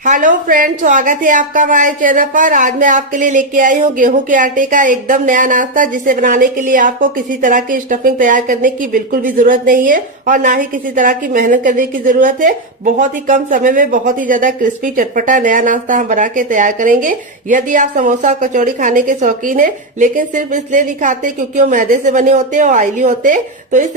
Hello friend, स्वागत है आपका हमारे चैनल पर। आज मैं आपके लिए लेके आई हूँ गेहूं के आटे का एकदम नया नाश्ता, जिसे बनाने के लिए आपको किसी तरह की स्टफिंग तैयार करने की बिल्कुल भी जरूरत नहीं है और ना ही किसी तरह की मेहनत करने की जरूरत है। बहुत ही कम समय में बहुत ही ज्यादा क्रिस्पी चटपटा नया नाश्ता हम बना के तैयार करेंगे। यदि आप समोसा और कचौड़ी खाने के शौकीन है लेकिन सिर्फ इसलिए नहीं खाते क्योंकि वो मैदे से बने होते हैं और ऑयली होते हैं, तो इस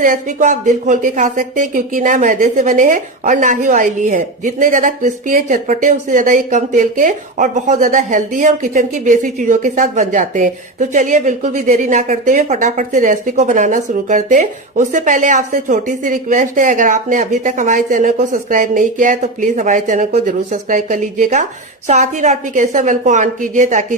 रेसिपी को आप दिल खोल के खा सकते हैं, क्योंकि ना मैदे से बने हैं और ना ही ऑयली है। जितने ज्यादा क्रिस्पी है चटपटे, उससे ज्यादा ये कम तेल के और बहुत ज्यादा हेल्दी है और किचन की बेसिक चीजों के साथ बन जाते हैं। तो चलिए बिल्कुल भी देरी ना करते हुए फटाफट से रेसिपी को बनाना शुरू करते हैं। उससे पहले आपसे छोटी सी रिक्वेस्ट है, अगर आपने अभी तक हमारे चैनल को सब्सक्राइब नहीं किया है तो प्लीज हमारे चैनल को जरूर सब्सक्राइब कर लीजिएगा। साथ ही नोटिफिकेशन बेल को ऑन कीजिए ताकि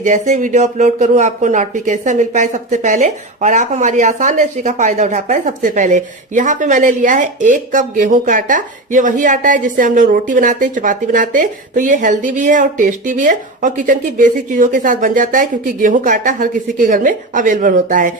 जैसे वीडियो अपलोड करूं आपको नोटिफिकेशन मिल पाए सबसे पहले और आप हमारी आसान रेसिपी का फायदा उठा पाए सबसे पहले। यहाँ पे मैंने लिया है 1 कप गेहूं का आटा। ये वही आटा है जिससे हम लोग रोटी बनाते हैं, चपाती बनाते हैं। तो ये हेल्दी भी है और टेस्टी भी है और किचन की बेसिक चीजों के साथ बन जाता है, क्योंकि गेहूं का आटा हर किसी के घर में अवेलेबल होता है।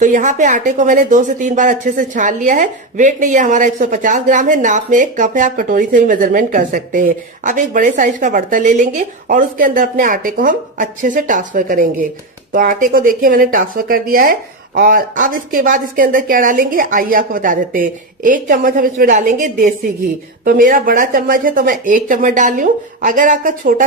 तो यहाँ पे आटे को मैंने 2 से 3 बार अच्छे से छान लिया है। वेट नहीं है हमारा 150 ग्राम है, नाप में 1 कप है, आप कटोरी से भी मेजरमेंट कर सकते हैं। अब एक बड़े साइज का बर्तन ले लेंगे और उसके अंदर अपने आटे को हम अच्छे से ट्रांसफर करेंगे। तो आटे को देखिए मैंने ट्रांसफर कर दिया है और अब इसके बाद इसके अंदर क्या डालेंगे आइए आपको बता देते हैं। 1 चम्मच हम इसमें डालेंगे देसी घी। तो मेरा बड़ा चम्मच है तो मैं 1 चम्मच डाल लूं। अगर आपका छोटा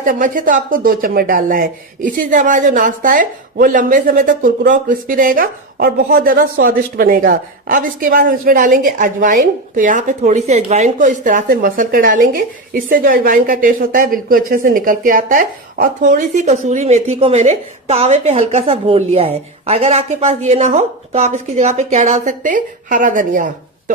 चम्मच है तो आपको 2 चम्मच डालना है। इसी से हमारा जो नाश्ता है वो लंबे समय तक कुरकुरा और क्रिस्पी रहेगा और बहुत ज्यादा स्वादिष्ट बनेगा। अब इसके बाद हम इसमें डालेंगे अजवाइन। तो यहाँ पे थोड़ी सी अजवाइन को इस तरह से मसल कर डालेंगे। इससे जो अजवाइन का टेस्ट होता है बिल्कुल अच्छे से निकल के आता है। और थोड़ी सी कसूरी मेथी को मैंने तावे पे हल्का सा भून लिया है। अगर आपके पास ये ना हो तो आप इसकी जगह पे क्या डाल सकते हैं, हरा धनिया। तो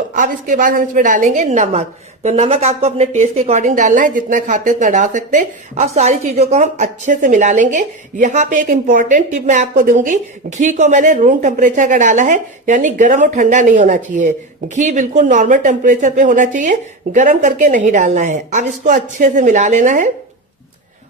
अब इसके बाद हम इसमें डालेंगे नमक। तो नमक आपको अपने टेस्ट के अकॉर्डिंग डालना है, जितना खाते हैं उतना डाल सकते हैं। अब सारी चीजों को हम अच्छे से मिला लेंगे। यहाँ पे एक इम्पोर्टेंट टिप मैं आपको दूंगी, घी को मैंने रूम टेम्परेचर का डाला है, यानी गर्म और ठंडा नहीं होना चाहिए। घी बिल्कुल नॉर्मल टेम्परेचर पे होना चाहिए, गर्म करके नहीं डालना है। अब इसको अच्छे से मिला लेना है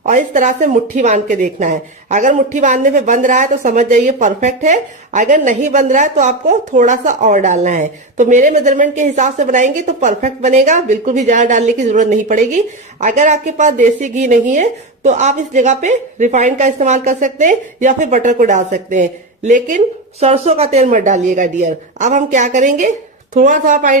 और इस तरह से मुट्ठी बांध के देखना है। अगर मुट्ठी बांधने पे बंध रहा है तो समझ जाइए परफेक्ट है। अगर नहीं बंध रहा है तो आपको थोड़ा सा और डालना है। तो मेरे मेजरमेंट के हिसाब से बनाएंगे तो परफेक्ट बनेगा, बिल्कुल भी ज्यादा डालने की जरूरत नहीं पड़ेगी। अगर आपके पास देसी घी नहीं है तो आप इस जगह पे रिफाइंड का इस्तेमाल कर सकते हैं या फिर बटर को डाल सकते हैं, लेकिन सरसों का तेल मत डालिएगा डियर। अब हम क्या करेंगे, थोड़ा सा पानी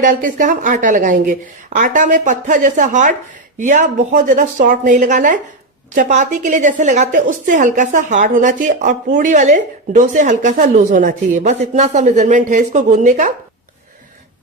डाल के इसका हम आटा लगाएंगे। आटा में पत्थर जैसा हार्ड या बहुत ज्यादा सॉफ्ट नहीं लगाना है। चपाती के लिए जैसे लगाते हैं उससे हल्का सा हार्ड होना चाहिए और पूड़ी वाले डो से हल्का सा लूज होना चाहिए। बस इतना सा मेजरमेंट है इसको गूंदने का।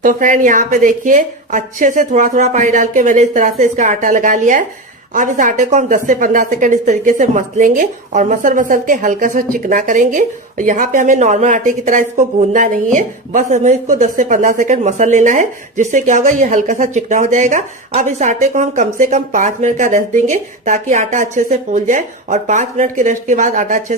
तो फ्रेंड यहाँ पे देखिए अच्छे से थोड़ा थोड़ा पानी डाल के मैंने इस तरह से इसका आटा लगा लिया है। अब इस आटे को हम 10 से 15 सेकंड इस तरीके से मसल लेंगे और मसल के हल्का सा चिकना करेंगे। और यहाँ पे हमें नॉर्मल आटे की तरह इसको गूंदना नहीं है, बस हमें इसको 10 से 15 सेकंड मसल लेना है, जिससे क्या होगा ये हल्का सा चिकना हो जाएगा। अब इस आटे को हम कम से कम 5 मिनट का रेस्ट देंगे ताकि आटा अच्छे से फूल जाए और 5 मिनट के रेस्ट के बाद आटा अच्छे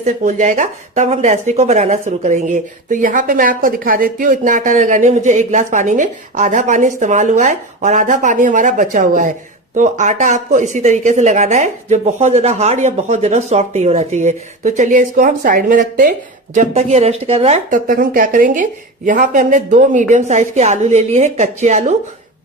से फूल जाएगा, तब हम रेसिपी को बनाना शुरू करेंगे। तो यहाँ पे मैं आपको दिखा देती हूँ। इतना आटा लगाने में मुझे 1 गिलास पानी में आधा पानी इस्तेमाल हुआ है और आधा पानी हमारा बचा हुआ है। तो आटा आपको इसी तरीके से लगाना है, जो बहुत ज्यादा हार्ड या बहुत ज्यादा सॉफ्ट नहीं होना चाहिए। तो चलिए इसको हम साइड में रखते हैं। जब तक ये रेस्ट कर रहा है तब तक हम क्या करेंगे, यहाँ पे हमने 2 मीडियम साइज के आलू ले लिए हैं, कच्चे आलू।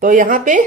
तो यहाँ पे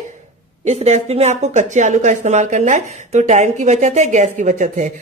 इस रेसिपी में आपको कच्चे आलू का इस्तेमाल करना है, तो टाइम की बचत है, गैस की बचत है।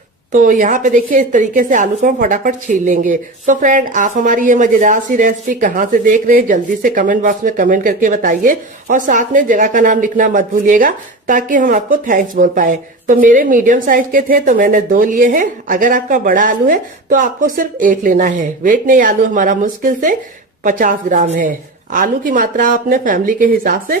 तो यहाँ पे देखिए इस तरीके से आलू को हम फटाफट छील लेंगे। तो फ्रेंड आप हमारी ये मजेदार सी रेसिपी कहाँ से देख रहे हैं जल्दी से कमेंट बॉक्स में कमेंट करके बताइए और साथ में जगह का नाम लिखना मत भूलिएगा ताकि हम आपको थैंक्स बोल पाए। तो मेरे मीडियम साइज के थे तो मैंने 2 लिए हैं। अगर आपका बड़ा आलू है तो आपको सिर्फ 1 लेना है। वेट नहीं, आलू हमारा मुश्किल से 50 ग्राम है। आलू की मात्रा आप अपने फैमिली के हिसाब से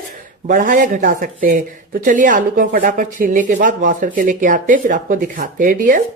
बढ़ा या घटा सकते हैं। तो चलिए आलू को हम फटाफट छीलने के बाद वॉश करके लेके आते हैं, फिर आपको दिखाते हैं डियर।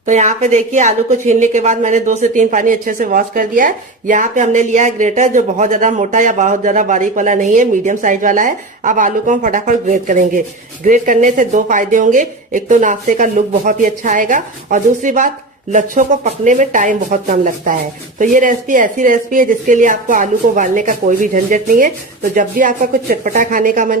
तो यहाँ पे देखिए आलू को छीलने के बाद मैंने 2 से 3 पानी अच्छे से वॉश कर दिया है। यहाँ पे हमने लिया है ग्रेटर, जो बहुत ज्यादा मोटा या बहुत ज्यादा बारीक वाला नहीं है, मीडियम साइज वाला है। अब आलू को हम फटाफट ग्रेट करेंगे। ग्रेट करने से 2 फायदे होंगे, एक तो नाश्ते का लुक बहुत ही अच्छा आएगा और दूसरी बात लच्छों को पकने में टाइम बहुत कम लगता है। तो ये रेसिपी ऐसी रेसिपी है जिसके लिए आपको आलू को उबालने का कोई भी झंझट नहीं है। तो जब भी आपका कुछ चटपटा खाने का मन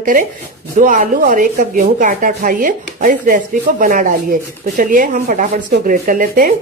करे 2 आलू और 1 कप गेहूं का आटा उठाइए और इस रेसिपी को बना डालिए। तो चलिए हम फटाफट इसको ग्रेट कर लेते हैं।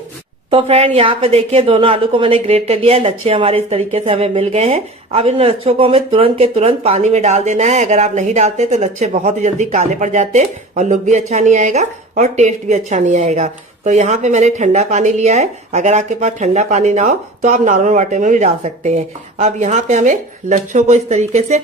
तो फ्रेंड यहाँ पे देखिए दोनों आलू को मैंने ग्रेट कर लिया है। लच्छे हमारे इस तरीके से हमें मिल गए हैं। अब इन लच्छों को हमें तुरंत के तुरंत पानी में डाल देना है। अगर आप नहीं डालते तो लच्छे बहुत ही जल्दी काले पड़ जाते हैं और लुक भी अच्छा नहीं आएगा और टेस्ट भी अच्छा नहीं आएगा। तो यहाँ पे मैंने ठंडा पानी लिया है। अगर आपके पास ठंडा पानी ना हो तो आप नॉर्मल वाटर में भी डाल सकते हैं। अब यहाँ पे हमें लच्छों को इस तरीके से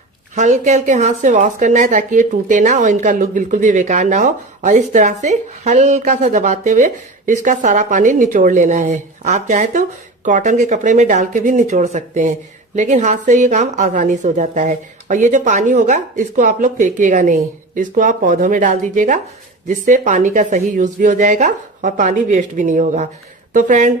हल्के हल्के हाथ से वॉश करना है ताकि ये टूटे ना और इनका लुक बिल्कुल भी बेकार ना हो। और इस तरह से हल्का सा दबाते हुए इसका सारा पानी निचोड़ लेना है। आप चाहे तो कॉटन के कपड़े में डाल के भी निचोड़ सकते हैं, लेकिन हाथ से ये काम आसानी से हो जाता है। और ये जो पानी होगा इसको आप लोग फेंकिएगा नहीं, इसको आप पौधों में डाल दीजिएगा, जिससे पानी का सही यूज भी हो जाएगा और पानी वेस्ट भी नहीं होगा। तो फ्रेंड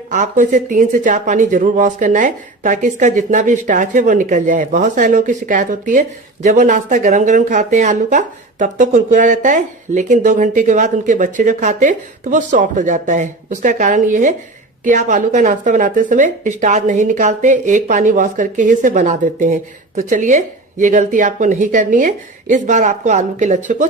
आपको इसे 3 से 4 पानी जरूर वॉश करना है ताकि इसका जितना भी स्टार्च है वो निकल जाए। बहुत सारे लोगों की शिकायत होती है जब वो नाश्ता गरम गरम खाते हैं आलू का तब तो कुरकुरा रहता है, लेकिन 2 घंटे के बाद उनके बच्चे जब खाते हैं तो वो सॉफ्ट हो जाता है। उसका कारण ये है कि आप आलू का नाश्ता बनाते समय स्टार्च नहीं निकालते, एक पानी वॉश करके ही इसे बना देते हैं। तो चलिए ये गलती आपको नहीं करनी है। इस बार आपको आलू के लच्छे को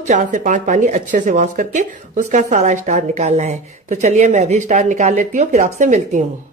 4 से 5 पानी अच्छे से वॉश करके उसका सारा स्टार्च निकालना है। तो चलिए मैं भी स्टार्च निकाल लेती हूँ, फिर आपसे मिलती हूँ।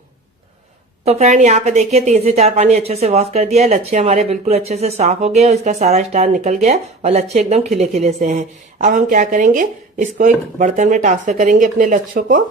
तो फ्रेंड यहाँ पे देखिए 3 से 4 पानी अच्छे से वॉश कर दिया है। लच्छे हमारे बिल्कुल अच्छे से साफ हो गए और इसका सारा स्टार्च निकल गया और लच्छे एकदम खिले खिले से हैं। अब हम क्या करेंगे, इसको एक बर्तन में ट्रांसफर करेंगे अपने लच्छों को।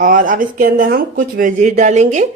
और अब इसके अंदर हम कुछ वेजीज डालेंगे।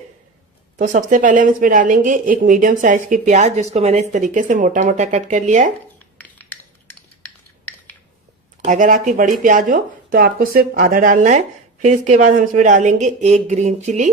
तो सबसे पहले हम इसमें डालेंगे एक मीडियम साइज की प्याज, जिसको मैंने इस तरीके से मोटा मोटा कट कर लिया है। अगर आपकी बड़ी प्याज हो तो आपको सिर्फ आधा डालना है। फिर इसके बाद हम इसमें डालेंगे एक ग्रीन चिली।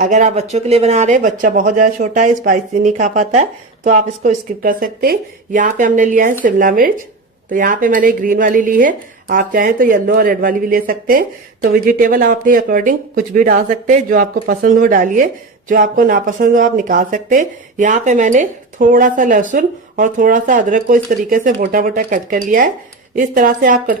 अगर आप बच्चों के लिए बना रहे हैं, बच्चा बहुत ज्यादा छोटा है, स्पाइसी नहीं खा पाता है, तो आप इसको स्किप कर सकते हैं। यहाँ पे हमने लिया है शिमला मिर्च। तो यहाँ पे मैंने ग्रीन वाली ली है, आप चाहें तो येलो और रेड वाली भी ले सकते हैं। तो वेजिटेबल आप अपने अकॉर्डिंग कुछ भी डाल सकते हैं, जो आपको पसंद हो डालिए, जो आपको नापसंद हो आप निकाल सकते हैं। यहाँ पे मैंने थोड़ा सा लहसुन और थोड़ा सा अदरक को इस तरीके से मोटा मोटा कट कर लिया है। इस तरह से आप कट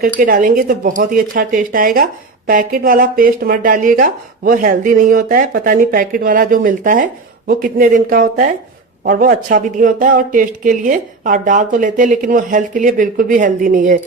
करके डालेंगे तो बहुत ही अच्छा टेस्ट आएगा। पैकेट वाला पेस्ट मत डालिएगा, वो हेल्दी नहीं होता है। पता नहीं पैकेट वाला जो मिलता है वो कितने दिन का होता है और वो अच्छा भी नहीं होता है। और टेस्ट के लिए आप डाल तो लेते हैं, लेकिन वो हेल्थ के लिए बिल्कुल भी हेल्दी नहीं है।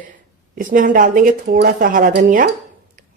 इसमें हम डाल देंगे थोड़ा सा हरा धनिया।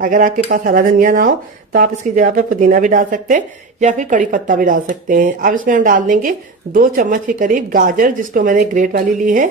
अगर आपके पास हरा धनिया ना हो तो आप इसकी जगह पे पुदीना भी डाल सकते हैं या फिर कड़ी पत्ता भी डाल सकते हैं। अब इसमें हम डाल देंगे 2 चम्मच के करीब गाजर, जिसको मैंने ग्रेट वाली ली है।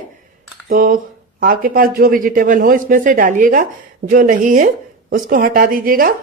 तो आपके पास जो वेजिटेबल हो इसमें से डालिएगा, जो नहीं है उसको हटा दीजिएगा।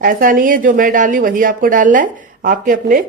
ऐसा नहीं है जो मैं डाली वही आपको डालना है, आपके अपने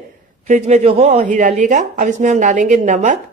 फ्रिज में जो हो वही डालिएगा। अब इसमें हम डालेंगे नमक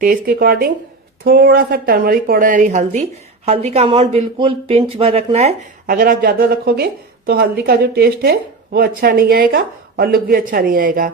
टेस्ट के अकॉर्डिंग, थोड़ा सा टर्मरिक पाउडर यानी हल्दी। हल्दी का अमाउंट बिल्कुल पिंच भर रखना है। अगर आप ज्यादा रखोगे तो हल्दी का जो टेस्ट है वो अच्छा नहीं आएगा और लुक भी अच्छा नहीं आएगा।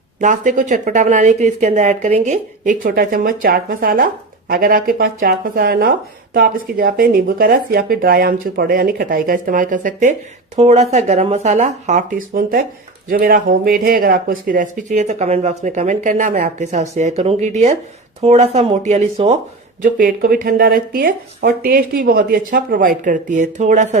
नाश्ते को चटपटा बनाने के लिए इसके अंदर ऐड करेंगे 1 छोटा चम्मच चाट मसाला। अगर आपके पास चाट मसाला ना हो तो आप इसकी जगह पे नींबू का रस या फिर ड्राई आमचूर पाउडर यानी खटाई का इस्तेमाल कर सकते हैं। थोड़ा सा गरम मसाला 1/2 टीस्पून तक, जो मेरा होममेड है। अगर आपको इसकी रेसिपी चाहिए तो कमेंट बॉक्स में कमेंट करना, मैं आपके साथ शेयर करूंगी डियर। थोड़ा सा मोटी वाली सौंफ, जो पेट को भी ठंडा रखती है और टेस्ट भी बहुत ही अच्छा प्रोवाइड करती है। थोड़ा सा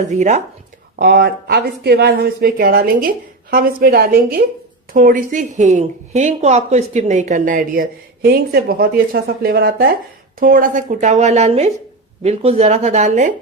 जीरा। और अब इसके बाद हम इसमें क्या डालेंगे, हम इसमें डालेंगे थोड़ी सी हींग। हींग को आपको स्किप नहीं करना है डियर, हींग से बहुत ही अच्छा सा फ्लेवर आता है। थोड़ा सा कुटा हुआ लाल मिर्च, बिल्कुल जरा सा डाल लें।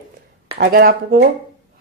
अगर आपको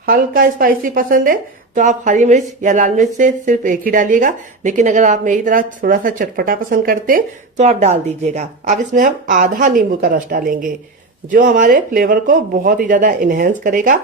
हल्का स्पाइसी पसंद है तो आप हरी मिर्च या लाल मिर्च से सिर्फ एक ही डालिएगा, लेकिन अगर आप मेरी तरह थोड़ा सा चटपटा पसंद करते हैं तो आप डाल दीजिएगा। अब इसमें हम आधा नींबू का रस डालेंगे, जो हमारे फ्लेवर को बहुत ही ज्यादा इनहेंस करेगा।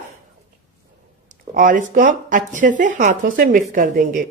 और इसको हम अच्छे से हाथों से मिक्स कर देंगे।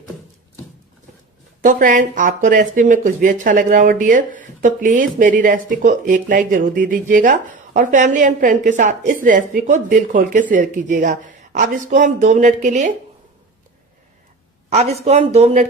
तो फ्रेंड आपको रेसिपी में कुछ भी अच्छा लग रहा हो डियर, तो प्लीज मेरी रेसिपी को एक लाइक जरूर दे दीजिएगा और फैमिली एंड फ्रेंड के साथ इस रेसिपी को दिल खोल के शेयर कीजिएगा। अब इसको हम 2 मिनट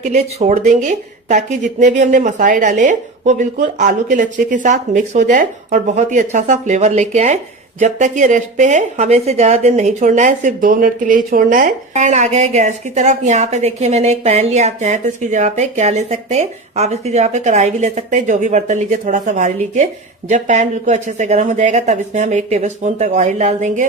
के लिए छोड़ देंगे, ताकि जितने भी हमने मसाले डाले हैं वो बिल्कुल आलू के लच्छे के साथ मिक्स हो जाए और बहुत ही अच्छा सा फ्लेवर लेके आए। जब तक ये रेस्ट पे है हमें इसे ज्यादा देर नहीं छोड़ना है, सिर्फ 2 मिनट के लिए ही छोड़ना है। पैन आ गया गैस की तरफ। यहाँ पे देखिए मैंने एक पैन लिया, आप चाहें तो इसकी जगह पे क्या ले सकते हैं, आप इसकी जगह पे कढ़ाई भी ले सकते हैं। जो भी बर्तन लीजिए थोड़ा सा भारी लीजिए। जब पैन बिल्कुल अच्छे से गर्म हो जाएगा तब इसमें हम 1 टेबलस्पून तक ऑयल डाल देंगे।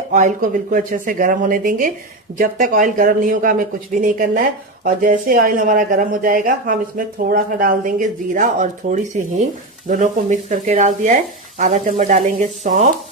ऑयल को बिल्कुल अच्छे से गर्म होने देंगे। जब तक ऑयल गर्म नहीं होगा हमें कुछ भी नहीं करना है। और जैसे ऑयल हमारा गर्म हो जाएगा हम इसमें थोड़ा सा डाल देंगे जीरा और थोड़ी सी हींग, दोनों को मिक्स करके डाल दिया है। आधा चम्मच डालेंगे सौंफ,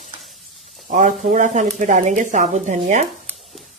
और थोड़ा सा हम इसमें डालेंगे साबुत धनिया।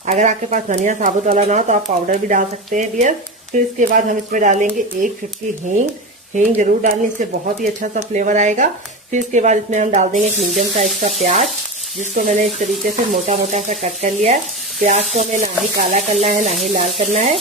अगर आपके पास धनिया साबुत वाला ना हो तो आप पाउडर भी डाल सकते हैं डियर। फिर इसके बाद हम इसमें डालेंगे 1 चुटकी हींग। हींग जरूर डालनी, इससे बहुत ही अच्छा सा फ्लेवर आएगा। फिर इसके बाद इसमें हम डाल देंगे एक मीडियम साइज का प्याज, जिसको मैंने इस तरीके से मोटा मोटा सा कट कर लिया है। प्याज को हमें ना ही काला करना है ना ही लाल करना है,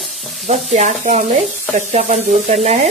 बस प्याज का हमें कच्चापन दूर करना है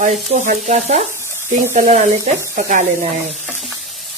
और इसको हल्का सा पिंक कलर आने तक पका लेना है।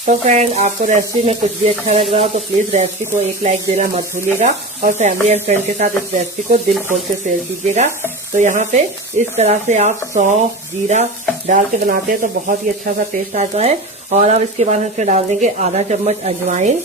तो फ्रेंड, आपको रेसिपी में कुछ भी अच्छा लग रहा हो तो प्लीज रेसिपी को एक लाइक देना मत भूलिएगा और फैमिली एंड फ्रेंड के साथ इस रेसिपी को दिल खोल के शेयर कीजिएगा। तो यहाँ पे इस तरह से आप सौंफ जीरा डाल के बनाते हैं तो बहुत ही अच्छा सा टेस्ट आता है। और अब इसके बाद हम इसमें डाल देंगे आधा चम्मच अजवाइन।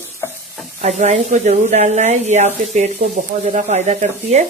अजवाइन को जरूर डालना है, ये आपके पेट को बहुत ज्यादा फायदा करती है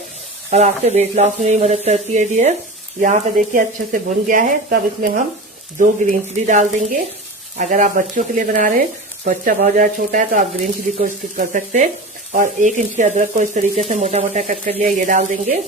और आपके वेट लॉस में भी मदद करती है डियर। यहाँ पे देखिए अच्छे से भुन गया है। तब इसमें हम 2 ग्रीन चिली डाल देंगे। अगर आप बच्चों के लिए बना रहे हैं, बच्चा बहुत ज्यादा छोटा है तो आप ग्रीन चिली को स्किप कर सकते हैं। और 1 इंच के अदरक को इस तरीके से मोटा मोटा कट कर लिया, ये डाल देंगे।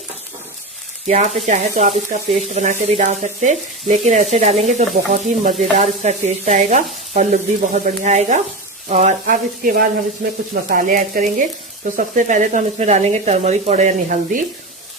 यहाँ पे चाहे तो आप इसका पेस्ट बना के भी डाल सकते हैं, लेकिन ऐसे डालेंगे तो बहुत ही मजेदार इसका टेस्ट आएगा और लुक भी बहुत बढ़िया आएगा। और अब इसके बाद हम इसमें कुछ मसाले ऐड करेंगे। तो सबसे पहले तो हम इसमें डालेंगे टर्मरिक पाउडर यानी हल्दी,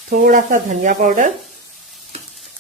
थोड़ा सा धनिया पाउडर।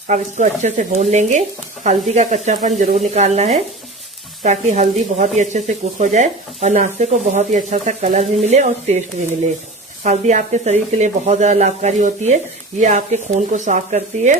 अब इसको अच्छे से भून लेंगे। हल्दी का कच्चापन जरूर निकालना है ताकि हल्दी बहुत ही अच्छे से कुक हो जाए और नाश्ते को बहुत ही अच्छा सा कलर भी मिले और टेस्ट भी मिले। हल्दी आपके शरीर के लिए बहुत ज्यादा लाभकारी होती है, ये आपके खून को साफ करती है।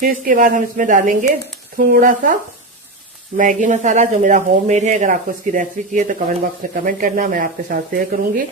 फिर इसके बाद हम इसमें डालेंगे थोड़ा सा मैगी मसाला, जो मेरा होममेड है। अगर आपको इसकी रेसिपी चाहिए तो कमेंट बॉक्स में कमेंट करना, मैं आपके साथ शेयर करूंगी।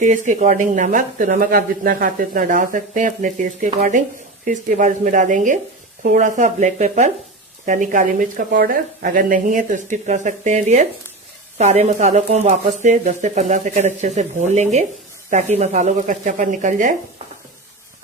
टेस्ट के अकॉर्डिंग नमक, तो नमक आप जितना खाते हैं उतना डाल सकते हैं अपने टेस्ट के अकॉर्डिंग। फिर इसके बाद इसमें डालेंगे थोड़ा सा ब्लैक पेपर यानी काली मिर्च का पाउडर। अगर नहीं है तो स्किप कर सकते हैं डियर। सारे मसालों को हम वापस से 10 से 15 सेकंड अच्छे से भून लेंगे ताकि मसालों का कच्चापन निकल जाए।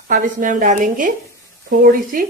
अब इसमें हम डालेंगे थोड़ी सी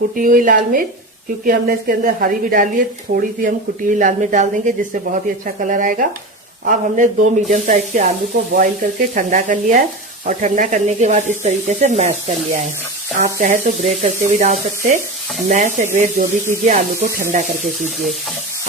कुटी हुई लाल मिर्च, क्योंकि हमने इसके अंदर हरी भी डाली है, थोड़ी सी हम कुटी हुई लाल मिर्च डाल देंगे जिससे बहुत ही अच्छा कलर आएगा। अब हमने 2 मीडियम साइज के आलू को बॉईल करके ठंडा कर लिया है और ठंडा करने के बाद इस तरीके से मैश कर लिया है। आप चाहे तो ग्रेट करके भी डाल सकते हैं, मैश या ग्रेट जो भी कीजिए, आलू को ठंडा करके कीजिए।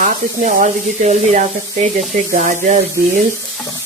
आप इसमें और वेजिटेबल भी डाल सकते हैं जैसे गाजर, बीन्स,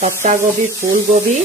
पत्ता गोभी, फूल गोभी,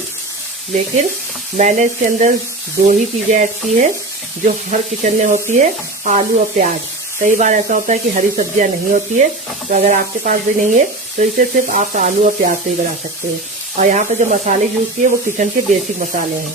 लेकिन मैंने इसके अंदर 2 ही चीजें ऐड की है जो हर किचन में होती है, आलू और प्याज। कई बार ऐसा होता है कि हरी सब्जियां नहीं होती है, तो अगर आपके पास भी नहीं है तो इसे सिर्फ आप आलू और प्याज से ही बना सकते हैं। और यहाँ पे जो मसाले यूज किए वो किचन के बेसिक मसाले हैं।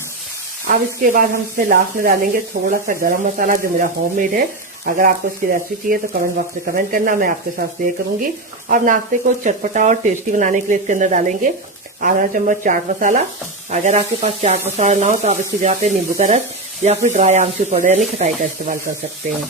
अब इसके बाद हम इसमें लास्ट में डालेंगे थोड़ा सा गरम मसाला जो मेरा होममेड है। अगर आपको इसकी रेसिपी चाहिए तो कमेंट बॉक्स में कमेंट करना, मैं आपके साथ शेयर करूंगी। अब नाश्ते को चटपटा और टेस्टी बनाने के लिए इसके अंदर डालेंगे आधा चम्मच चाट मसाला। अगर आपके पास चाट मसाला ना हो तो आप इसकी जगह पे नींबू का रस या फिर ड्राई आमचूर पाउडर यानी खटाई का इस्तेमाल कर सकते हैं।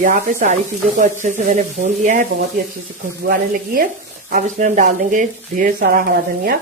यहाँ पे सारी चीजों को अच्छे से मैंने भून लिया है, बहुत ही अच्छी सी खुशबू आने लगी है। अब इसमें हम डाल देंगे ढेर सारा हरा धनिया।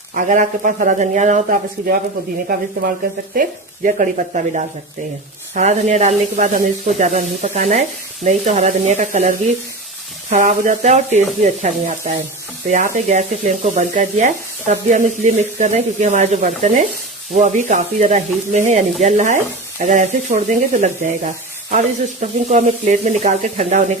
अगर आपके पास हरा धनिया ना हो तो आप इसकी जगह पे पुदीने का भी इस्तेमाल कर सकते हैं या कड़ी पत्ता भी डाल सकते हैं। हरा धनिया डालने के बाद हमें इसको ज्यादा नहीं पकाना है, नहीं तो हरा धनिया का कलर भी खराब हो जाता है और टेस्ट भी अच्छा नहीं आता है। तो यहाँ पे गैस के फ्लेम को बंद कर दिया है, तब भी हम इसलिए मिक्स कर रहे हैं क्योंकि हमारा जो बर्तन है वो अभी काफी ज्यादा हीट में है यानी जल रहा है। अगर ऐसे छोड़ देंगे तो लग जाएगा। अब इस स्टफिंग को हम एक प्लेट में निकाल के ठंडा होने के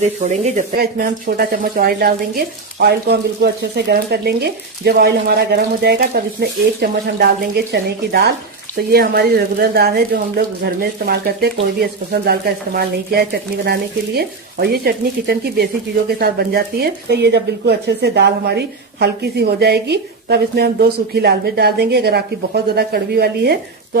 लिए छोड़ेंगे। जब तक इसमें हम छोटा चम्मच ऑयल डाल देंगे। ऑयल को हम बिल्कुल अच्छे से गर्म कर लेंगे। जब ऑयल हमारा गर्म हो जाएगा तब इसमें 1 चम्मच हम डाल देंगे चने की दाल। तो ये हमारी रेगुलर दाल है जो हम लोग घर में इस्तेमाल करते हैं, कोई भी स्पेशल दाल का इस्तेमाल नहीं किया है चटनी बनाने के लिए। और ये चटनी किचन की बेसिक चीजों के साथ बन जाती है। तो ये जब बिल्कुल अच्छे से दाल हमारी हल्की सी हो जाएगी तब इसमें हम 2 सूखी लाल मिर्च डाल देंगे। अगर आपकी बहुत ज्यादा कड़वी वाली है तो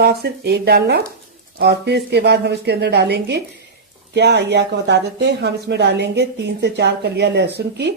आप सिर्फ 1 डालना। और फिर इसके बाद हम इसके अंदर डालेंगे, क्या ये आपको बता देते हैं, हम इसमें डालेंगे 3 से 4 कलियां लहसुन की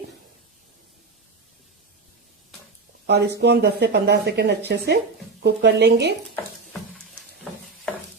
और इसको हम 10 से 15 सेकंड अच्छे से कुक कर लेंगे।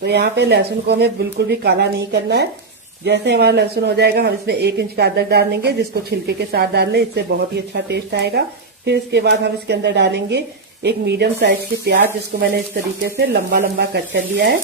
तो यहाँ पे लहसुन को हमें बिल्कुल भी काला नहीं करना है। जैसे हमारा लहसुन हो जाएगा हम इसमें 1 इंच का अदरक डाल देंगे जिसको छिलके के साथ डाल लें, इससे बहुत ही अच्छा टेस्ट आएगा। फिर इसके बाद हम इसके अंदर डालेंगे एक मीडियम साइज की प्याज जिसको मैंने इस तरीके से लंबा लंबा कट कर लिया है।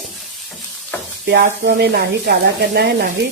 प्याज को हमें ना ही काला करना है ना ही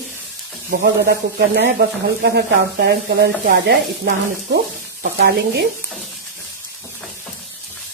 बहुत ज्यादा कुक करना है, बस हल्का सा ट्रांसपेरेंट कलर इसको आ जाए इतना हम इसको पका लेंगे।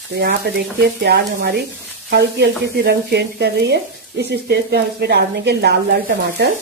तो यहाँ पे देखिए प्याज हमारी हल्की हल्की सी रंग चेंज कर रही है। इस स्टेज पे हम इसमें डाल देंगे लाल लाल टमाटर।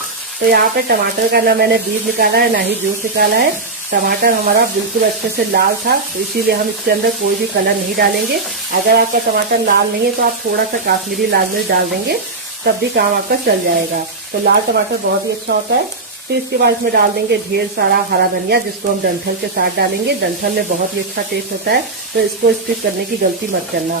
तो यहाँ पे टमाटर का ना मैंने बीज निकाला है ना ही जूस निकाला है, टमाटर हमारा बिल्कुल अच्छे से लाल था, तो इसीलिए हम इसके अंदर कोई भी कलर नहीं डालेंगे। अगर आपका टमाटर लाल नहीं है तो आप थोड़ा सा काश्मीरी लाल मिर्च डाल देंगे, तब भी काम आपका चल जाएगा। तो लाल टमाटर बहुत ही अच्छा होता है। फिर इसके बाद इसमें डाल देंगे ढेर सारा हरा धनिया, जिसको हम डंठल के साथ डालेंगे। डंठल में बहुत ही अच्छा टेस्ट होता है, तो इसको स्किप करने की गलती मत करना।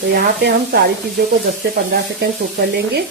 तो यहाँ पे हम सारी चीज़ों को 10 से 15 सेकंड कुक कर लेंगे।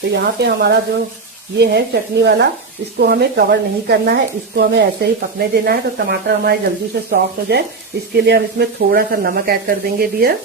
तो यहाँ पे हमारा जो ये है चटनी वाला, इसको हमें कवर नहीं करना है, इसको हमें ऐसे ही पकने देना है। तो टमाटर हमारे जल्दी से सॉफ्ट हो जाए, इसके लिए हम इसमें थोड़ा सा नमक ऐड कर देंगे डियर,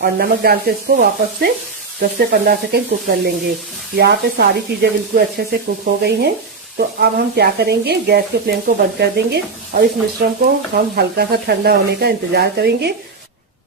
और नमक डाल के इसको वापस से 10 से 15 सेकंड कुक कर लेंगे। यहाँ पे सारी चीजें बिल्कुल अच्छे से कुक हो गई हैं। तो अब हम क्या करेंगे, गैस के फ्लेम को बंद कर देंगे और इस मिश्रण को हम हल्का सा ठंडा होने का इंतजार करेंगे।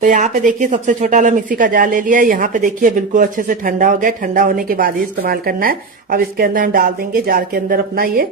तो यहाँ पे देखिए सबसे छोटा वाला मिक्सी का जार ले लिया है। यहाँ पे देखिए बिल्कुल अच्छे से ठंडा हो गया। ठंडा होने के बाद ही इस्तेमाल करना है। अब इसके अंदर हम डाल देंगे जार के अंदर अपना ये,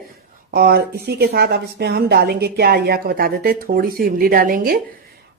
और इसी के साथ अब इसमें हम डालेंगे क्या, ये आपको बता देते हैं, थोड़ी सी इमली डालेंगे।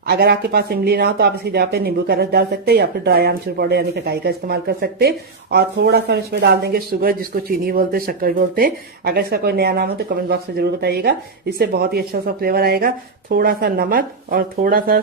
अगर आपके पास इमली ना हो तो आप इसकी जगह पे नींबू का रस डाल सकते हैं, या फिर ड्राई आमचूर पाउडर यानी खटाई का इस्तेमाल कर सकते हैं। और थोड़ा सा इसमें डाल देंगे शुगर, जिसको चीनी बोलते हैं, शक्कर बोलते हैं। अगर इसका कोई नया नाम हो तो कमेंट बॉक्स में जरूर बताइएगा, इससे बहुत ही अच्छा सा फ्लेवर आएगा। थोड़ा सा नमक और थोड़ा सा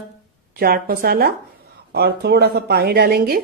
चाट मसाला और थोड़ा सा पानी डालेंगे,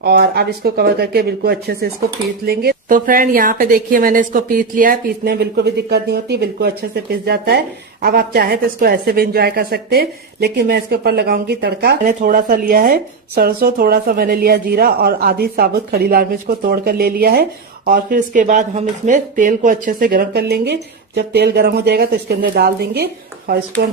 और अब इसको कवर करके बिल्कुल अच्छे से इसको पीस लेंगे। तो फ्रेंड यहाँ पे देखिए मैंने इसको पीस लिया है। पीसने में बिल्कुल भी दिक्कत नहीं होती, बिल्कुल अच्छे से पीस जाता है। अब आप चाहे तो इसको ऐसे भी एंजॉय कर सकते हैं, लेकिन मैं इसके ऊपर लगाऊंगी तड़का। मैंने थोड़ा सा लिया है सरसों, थोड़ा सा मैंने लिया जीरा, और आधी साबुत खड़ी लाल मिर्च को तोड़ कर ले लिया है। और फिर इसके बाद हम इसमें तेल को अच्छे से गर्म कर लेंगे। जब तेल गर्म हो जाएगा तो इसके अंदर डाल देंगे और इसको हम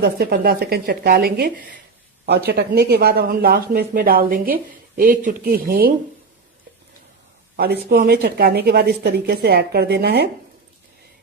10 से 15 सेकंड चटका लेंगे। और चटकने के बाद अब हम लास्ट में इसमें डाल देंगे 1 चुटकी हींग, और इसको हमें चटकाने के बाद इस तरीके से ऐड कर देना है।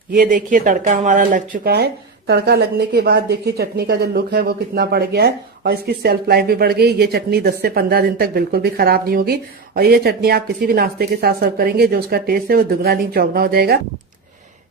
ये देखिए तड़का हमारा लग चुका है। तड़का लगने के बाद देखिए चटनी का जो लुक है वो कितना बढ़ गया है, और इसकी शेल्फ लाइफ भी बढ़ गई। ये चटनी 10 से 15 दिन तक बिल्कुल भी खराब नहीं होगी, और ये चटनी आप किसी भी नाश्ते के साथ सर्व करेंगे, जो उसका टेस्ट है वो दुगना नहीं चौगुना हो जाएगा।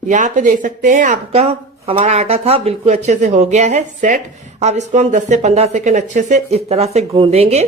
यहाँ पे देख सकते हैं आपका हमारा आटा था बिल्कुल अच्छे से हो गया है सेट। अब इसको हम 10 से 15 सेकंड अच्छे से इस तरह से गूंदेंगे।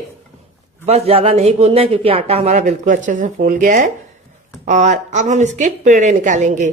बस ज्यादा नहीं गूंदना है, क्योंकि आटा हमारा बिल्कुल अच्छे से फूल गया है। और अब हम इसके पेड़े निकालेंगे।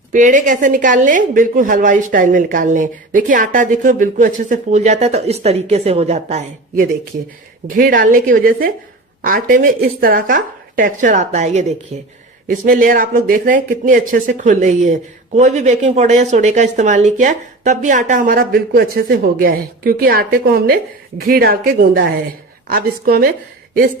पेड़े कैसे निकालने, बिल्कुल हलवाई स्टाइल में निकालने। देखिए आटा देखो बिल्कुल अच्छे से फूल जाता है, तो इस तरीके से हो जाता है। ये देखिए घी डालने की वजह से आटे में इस तरह का टेक्सचर आता है। ये देखिए इसमें लेयर आप लोग देख रहे हैं कितनी अच्छे से खुल रही है। कोई भी बेकिंग पाउडर या सोडे का इस्तेमाल नहीं किया, तब भी आटा हमारा बिल्कुल अच्छे से हो गया है, क्योंकि आटे को हमने घी डाल के गूंदा है। अब इसको हमें इस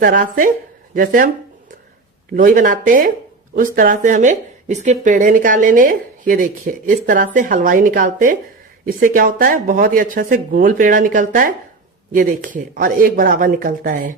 तरह से, जैसे हम लोई बनाते हैं उस तरह से हमें इसके पेड़े निकाल लेने हैं। ये देखिए इस तरह से हलवाई निकालते हैं। इससे क्या होता है, बहुत ही अच्छा से गोल पेड़ा निकलता है। ये देखिए, और एक बराबर निकलता है।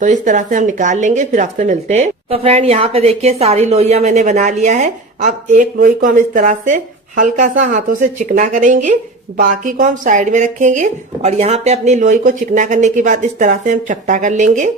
तो इस तरह से हम निकाल लेंगे, फिर आपसे मिलते हैं। तो फ्रेंड यहाँ पे देखिए सारी लोइयां मैंने बना लिया है। अब एक लोई को हम इस तरह से हल्का सा हाथों से चिकना करेंगे, बाकी को हम साइड में रखेंगे। और यहाँ पे अपनी लोई को चिकना करने के बाद इस तरह से हम चपटा कर लेंगे।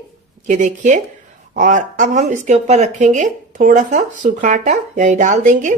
ये देखिए, और अब हम इसके ऊपर रखेंगे थोड़ा सा सूखा आटा, यही डाल देंगे।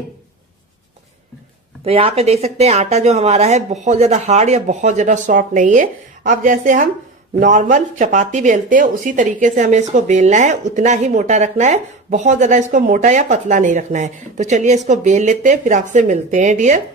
तो यहाँ पे देख सकते हैं आटा जो हमारा है बहुत ज्यादा हार्ड या बहुत ज्यादा सॉफ्ट नहीं है। अब जैसे हम नॉर्मल चपाती बेलते हैं उसी तरीके से हमें इसको बेलना है, उतना ही मोटा रखना है, बहुत ज्यादा इसको मोटा या पतला नहीं रखना है। तो चलिए इसको बेल लेते हैं, फिर आपसे मिलते हैं डियर।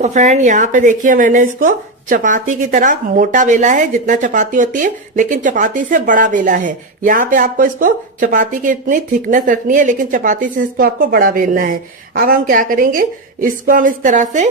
तो फ्रेंड यहाँ पे देखिए मैंने इसको चपाती की तरह मोटा बेला है, जितना चपाती होती है, लेकिन चपाती से बड़ा बेला है। यहाँ पे आपको इसको चपाती की इतनी थिकनेस रखनी है, लेकिन चपाती से इसको आपको बड़ा बेलना है। अब हम क्या करेंगे, इसको हम इस तरह से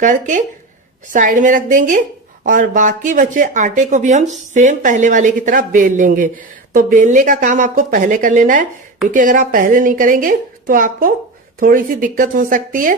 करके साइड में रख देंगे, और बाकी बचे आटे को भी हम सेम पहले वाले की तरह बेल लेंगे। तो बेलने का काम आपको पहले कर लेना है, क्योंकि अगर आप पहले नहीं करेंगे तो आपको थोड़ी सी दिक्कत हो सकती है,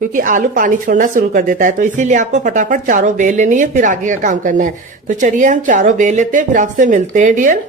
क्योंकि आलू पानी छोड़ना शुरू कर देता है। तो इसीलिए आपको फटाफट चारों बेल लेनी है, फिर आगे का काम करना है। तो चलिए हम चारों बेल लेते हैं, फिर आपसे मिलते हैं डियर।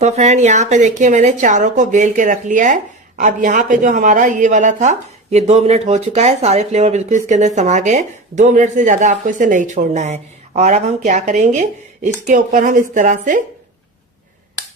तो फ्रेंड यहाँ पे देखिए मैंने चारों को बेल के रख लिया है। अब यहाँ पे जो हमारा ये वाला था, ये 2 मिनट हो चुका है, सारे फ्लेवर बिल्कुल इसके अंदर समा गए। 2 मिनट से ज्यादा आपको इसे नहीं छोड़ना है। और अब हम क्या करेंगे, इसके ऊपर हम इस तरह से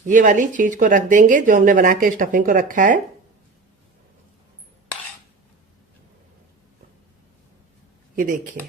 ये वाली चीज को रख देंगे जो हमने बना के स्टफिंग को रखा है। ये देखिए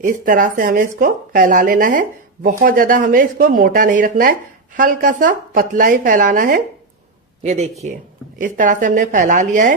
इस तरह से हमें इसको फैला लेना है। बहुत ज्यादा हमें इसको मोटा नहीं रखना है, हल्का सा पतला ही फैलाना है। ये देखिए इस तरह से हमने फैला लिया है,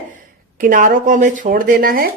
किनारों को हमें छोड़ देना है।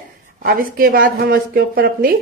अब इसके बाद हम इसके ऊपर अपनी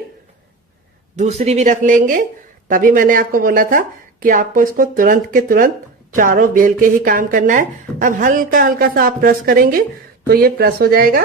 दूसरी भी रख लेंगे। तभी मैंने आपको बोला था कि आपको इसको तुरंत के तुरंत चारों बेल के ही काम करना है। अब हल्का हल्का सा आप प्रेस करेंगे तो ये प्रेस हो जाएगा,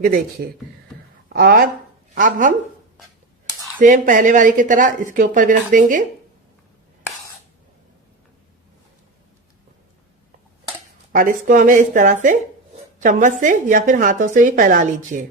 ये देखिए। और अब हम सेम पहले वाली की तरह इसके ऊपर भी रख देंगे और इसको हमें इस तरह से चम्मच से या फिर हाथों से ही फैला लीजिए।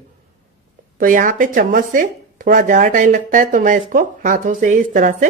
तो यहाँ पे चम्मच से थोड़ा ज्यादा टाइम लगता है, तो मैं इसको हाथों से ही इस तरह से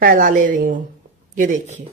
फैला ले रही हूँ। ये देखिए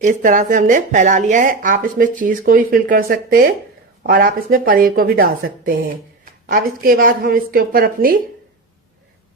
इस तरह से हमने फैला लिया है। आप इसमें चीज को भी फिल कर सकते हैं और आप इसमें पनीर को भी डाल सकते हैं। अब इसके बाद हम इसके ऊपर अपनी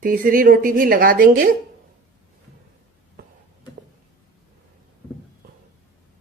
तीसरी रोटी भी लगा देंगे।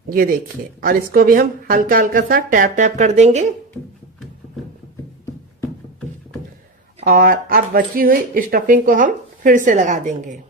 ये देखिए, और इसको भी हम हल्का हल्का सा टैप टैप कर देंगे। और अब बची हुई स्टफिंग को हम फिर से लगा देंगे।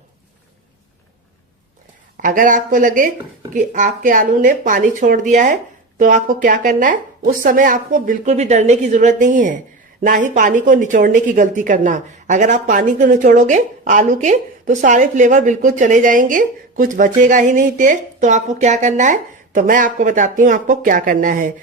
अगर आपको लगे कि आपके आलू ने पानी छोड़ दिया है तो आपको क्या करना है, उस समय आपको बिल्कुल भी डरने की जरूरत नहीं है, ना ही पानी को निचोड़ने की गलती करना। अगर आप पानी को निचोड़ोगे आलू के तो सारे फ्लेवर बिल्कुल चले जाएंगे, कुछ बचेगा ही नहीं टेस्ट। तो आपको क्या करना है, तो मैं आपको बताती हूँ आपको क्या करना है।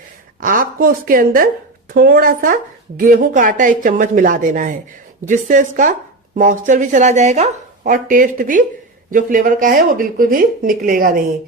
आपको उसके अंदर थोड़ा सा गेहूं का आटा 1 चम्मच मिला देना है, जिससे उसका मॉइस्चर भी चला जाएगा और टेस्ट भी जो फ्लेवर का है वो बिल्कुल भी निकलेगा नहीं।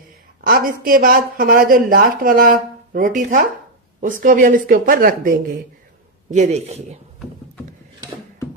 अब इसके बाद हमारा जो लास्ट वाला रोटी था उसको भी हम इसके ऊपर रख देंगे। ये देखिए,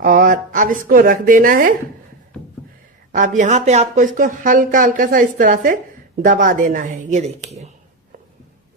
और अब इसको रख देना है। अब यहाँ पे आपको इसको हल्का हल्का सा इस तरह से दबा देना है। ये देखिए,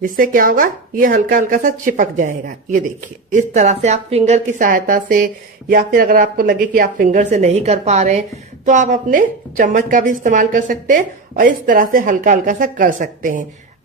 जिससे क्या होगा, ये हल्का हल्का सा चिपक जाएगा। ये देखिए, इस तरह से आप फिंगर की सहायता से, या फिर अगर आपको लगे कि आप फिंगर से नहीं कर पा रहे हैं तो आप अपने चम्मच का भी इस्तेमाल कर सकते हैं और इस तरह से हल्का हल्का सा कर सकते हैं।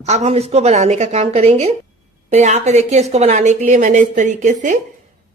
अब हम इसको बनाने का काम करेंगे। तो यहाँ पे देखिए, इसको बनाने के लिए मैंने इस तरीके से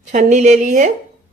छन्नी ले ली है,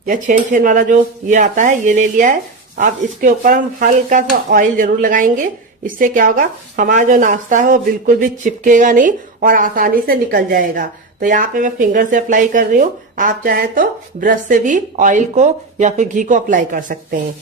या छेन वाला जो ये आता है ये ले लिया है। अब इसके ऊपर हम हल्का सा ऑयल जरूर लगाएंगे। इससे क्या होगा, हमारा जो नाश्ता है वो बिल्कुल भी चिपकेगा नहीं और आसानी से निकल जाएगा। तो यहाँ पे मैं फिंगर से अप्लाई कर रही हूँ, आप चाहे तो ब्रश से भी ऑयल को या फिर घी को अप्लाई कर सकते हैं।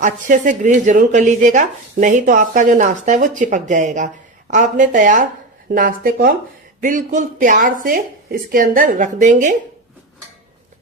अच्छे से ग्रीस जरूर कर लीजिएगा, नहीं तो आपका जो नाश्ता है वो चिपक जाएगा। आपने तैयार नाश्ते को हम बिल्कुल प्यार से इसके अंदर रख देंगे।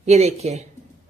ये देखिए,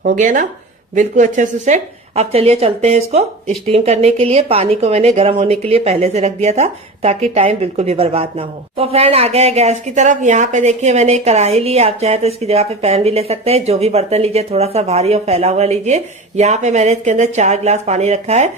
हो गया ना बिल्कुल अच्छे से सेट। अब चलिए चलते हैं इसको स्टीम करने के लिए। पानी को मैंने गर्म होने के लिए पहले से रख दिया था ताकि टाइम बिल्कुल भी बर्बाद ना हो। तो फ्रेंड आ गया है गैस की तरफ। यहाँ पे देखिए मैंने एक कढ़ाई ली, आप चाहे तो इसकी जगह पे पैन भी ले सकते हैं। जो भी बर्तन लीजिए थोड़ा सा भारी और फैला हुआ लीजिए। यहाँ पे मैंने इसके अंदर 4 गिलास पानी रखा है,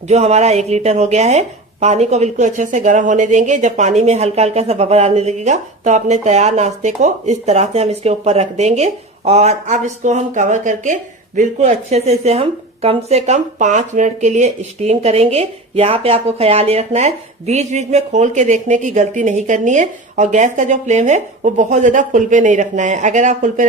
जो हमारा 1 लीटर हो गया है। पानी को बिल्कुल अच्छे से गर्म होने देंगे। जब पानी में हल्का हल्का सा बबल आने लगेगा तो अपने तैयार नाश्ते को इस तरह से हम इसके ऊपर रख देंगे। और अब इसको हम कवर करके बिल्कुल अच्छे से इसे हम कम से कम 5 मिनट के लिए स्टीम करेंगे। यहाँ पे आपको ख्याल ये रखना है, बीच बीच में खोल के देखने की गलती नहीं करनी है। और गैस का जो फ्लेम है वो बहुत ज्यादा फुल पे नहीं रखना है। अगर आप फुल पे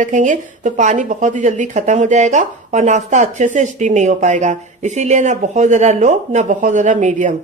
रखेंगे तो पानी बहुत ही जल्दी खत्म हो जाएगा और नाश्ता अच्छे से स्टीम नहीं हो पाएगा। इसीलिए ना बहुत ज्यादा लो, ना बहुत ज्यादा मीडियम,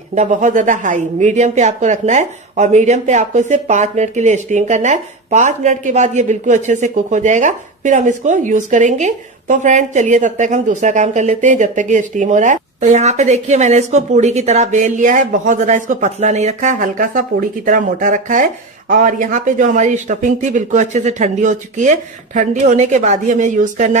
ना बहुत ज्यादा हाई, मीडियम पे आपको रखना है। और मीडियम पे आपको इसे 5 मिनट के लिए स्टीम करना है। 5 मिनट के बाद ये बिल्कुल अच्छे से कुक हो जाएगा, फिर हम इसको यूज करेंगे। तो फ्रेंड चलिए तब तक हम दूसरा काम कर लेते हैं जब तक ये स्टीम हो रहा है। तो यहाँ पे देखिए मैंने इसको पूड़ी की तरह बेल लिया है। बहुत ज्यादा इसको पतला नहीं रखा है, हल्का सा पूड़ी की तरह मोटा रखा है। और यहाँ पे जो हमारी स्टफिंग थी बिल्कुल अच्छे से ठंडी हो चुकी है। ठंडी होने के बाद ही हमें यूज करना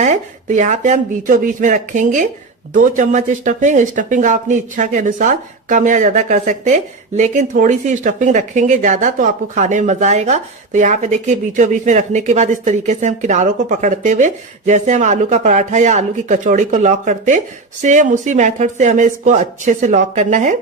है। तो यहाँ पे हम बीचों बीच में रखेंगे 2 चम्मच स्टफिंग आप अपनी इच्छा के अनुसार कम या ज्यादा कर सकते हैं, लेकिन थोड़ी सी स्टफिंग रखेंगे ज्यादा तो आपको खाने में मजा आएगा। तो यहाँ पे देखिए बीचों बीच में रखने के बाद इस तरीके से हम किनारों को पकड़ते हुए, जैसे हम आलू का पराठा या आलू की कचौड़ी को लॉक करते, सेम उसी मेथड से हमें इसको अच्छे से लॉक करना है।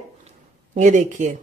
ये देखिए,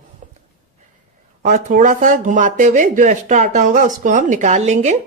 और थोड़ा सा घुमाते हुए जो एक्स्ट्रा आटा होगा उसको हम निकाल लेंगे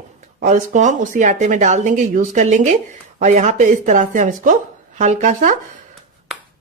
और उसको हम उसी आटे में डाल देंगे, यूज कर लेंगे। और यहाँ पे इस तरह से हम इसको हल्का सा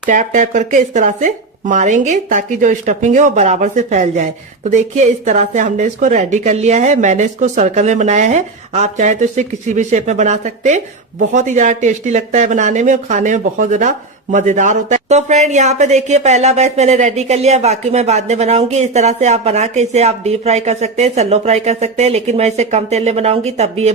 टैप टैप करके इस तरह से मारेंगे ताकि जो स्टफिंग है वो बराबर से फैल जाए। तो देखिए इस तरह से हमने इसको रेडी कर लिया है। मैंने इसको सर्कल में बनाया है, आप चाहे तो इसे किसी भी शेप में बना सकते हैं। बहुत ही ज्यादा टेस्टी लगता है बनाने में और खाने में बहुत ज्यादा मजेदार होता है। तो फ्रेंड यहाँ पे देखिए पहला बैच मैंने रेडी कर लिया, बाकी मैं बाद में बनाऊंगी। इस तरह से आप बना के इसे आप डीप फ्राई कर सकते हैं, सैलो फ्राई कर सकते हैं, लेकिन मैं इसे कम तेल में बनाऊंगी, तब भी ये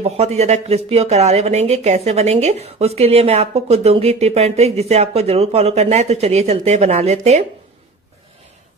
बहुत ही ज्यादा क्रिस्पी और करारे बनेंगे। कैसे बनेंगे उसके लिए मैं आपको खुद दूंगी टिप एंड ट्रिक, जिसे आपको जरूर फॉलो करना है। तो चलिए चलते हैं, बना लेते हैं।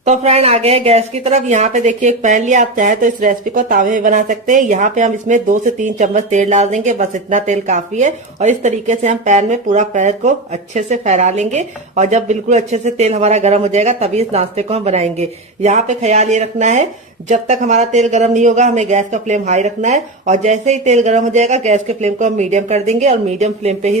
तो फ्रेंड आ गए गैस की तरफ। यहाँ पे देखिए एक पैन लिया, आप चाहे तो इस रेसिपी को तावे में बना सकते हैं। यहाँ पे हम इसमें 2 से 3 चम्मच तेल डाल देंगे, बस इतना तेल काफी है। और इस तरीके से हम पैन में पूरा पैन को अच्छे से फैला लेंगे, और जब बिल्कुल अच्छे से तेल हमारा गर्म हो जाएगा तभी इस नाश्ते को हम बनाएंगे। यहाँ पे ख्याल ये रखना है, जब तक हमारा तेल गर्म नहीं होगा हमें गैस का फ्लेम हाई रखना है, और जैसे ही तेल गर्म हो जाएगा गैस के फ्लेम को हम मीडियम कर देंगे, और मीडियम फ्लेम पे ही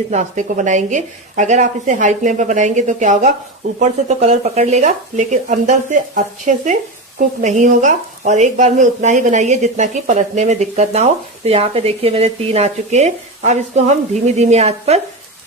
इस नाश्ते को बनाएंगे। अगर आप इसे हाई फ्लेम पे बनाएंगे तो क्या होगा, ऊपर से तो कलर पकड़ लेगा लेकिन अंदर से अच्छे से कुक नहीं होगा। और एक बार में उतना ही बनाइए जितना कि पलटने में दिक्कत ना हो। तो यहाँ पे देखिए मेरे 3 आ चुके हैं। अब इसको हम धीमी धीमी आंच पर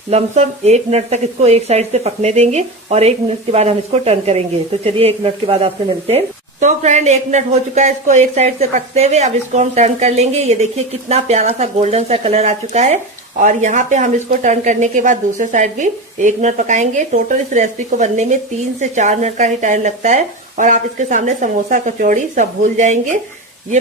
लमसम 1 मिनट तक इसको एक साइड से पकने देंगे, और 1 मिनट के बाद हम इसको टर्न करेंगे। तो चलिए 1 मिनट के बाद आपसे मिलते हैं। तो फ्रेंड 1 मिनट हो चुका है इसको एक साइड से पकते हुए। अब इसको हम टर्न कर लेंगे। ये देखिए कितना प्यारा सा गोल्डन सा कलर आ चुका है, और यहाँ पे हम इसको टर्न करने के बाद दूसरे साइड भी 1 मिनट पकाएंगे। टोटल इस रेसिपी को बनने में 3 से 4 मिनट का ही टाइम लगता है, और आप इसके सामने समोसा कचौड़ी सब भूल जाएंगे। ये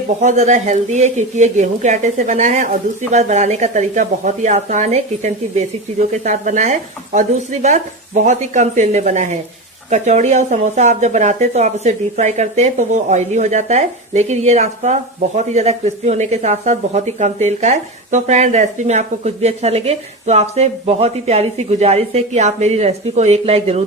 बहुत ज्यादा हेल्दी है क्योंकि ये गेहूं के आटे से बना है, और दूसरी बात बनाने का तरीका बहुत ही आसान है, किचन की बेसिक चीजों के साथ बना है, और दूसरी बात बहुत ही कम तेल में बना है। कचौड़ी और समोसा आप जब बनाते हैं तो आप उसे डीप फ्राई करते हैं तो वो ऑयली हो जाता है, लेकिन ये नाश्ता बहुत ही ज्यादा क्रिस्पी होने के साथ साथ बहुत ही कम तेल का है। तो फ्रेंड रेसिपी में आपको कुछ भी अच्छा लगे तो आपसे बहुत ही प्यारी सी गुजारिश है कि आप मेरी रेसिपी को एक लाइक जरूर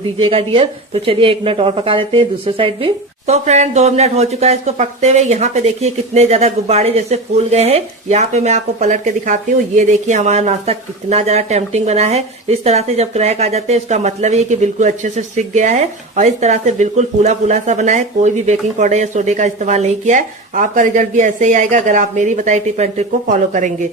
दीजिएगा डियर। तो चलिए 1 मिनट और पका लेते हैं दूसरे साइड भी। तो फ्रेंड 2 मिनट हो चुका है इसको पकते हुए। यहाँ पे देखिए कितने ज्यादा गुब्बारे जैसे फूल गए हैं। यहाँ पे मैं आपको पलट के दिखाती हूँ। ये देखिए हमारा नाश्ता कितना ज्यादा टेम्पटिंग बना है। इस तरह से जब क्रैक आ जाते हैं उसका मतलब ये कि बिल्कुल अच्छे से सिक गया है, और इस तरह से बिल्कुल फूला फूला सा बना है। कोई भी बेकिंग पाउडर या सोडे का इस्तेमाल नहीं किया है। आपका रिजल्ट भी ऐसे ही आएगा अगर आप मेरी बताई टिप एंड ट्रिक को फॉलो करेंगे।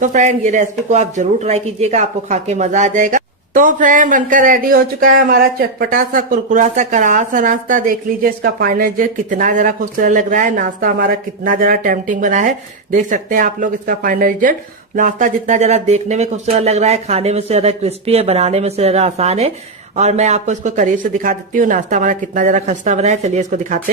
तो फ्रेंड ये रेसिपी को आप जरूर ट्राई कीजिएगा, आपको खा के मजा आ जाएगा। तो फ्रेंड बनकर रेडी हो चुका है हमारा चटपटा सा कुरकुरा सा करारा सा नाश्ता। देख लीजिए इसका फाइनल रिजल्ट कितना जरा खूबसूरत लग रहा है। नाश्ता हमारा कितना जरा टेम्पटिंग बना है, देख सकते हैं आप लोग इसका फाइनल रिजल्ट। नाश्ता जितना जरा देखने में खूबसूरत लग रहा है, खाने में से ज्यादा क्रिस्पी है, बनाने में से ज्यादा आसान है। और मैं आपको इसको करीब से दिखा देती हूँ नाश्ता हमारा कितना जरा खस्ता बना है। चलिए इसको दिखाते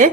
हैं।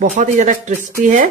बहुत ही ज्यादा क्रिस्पी है,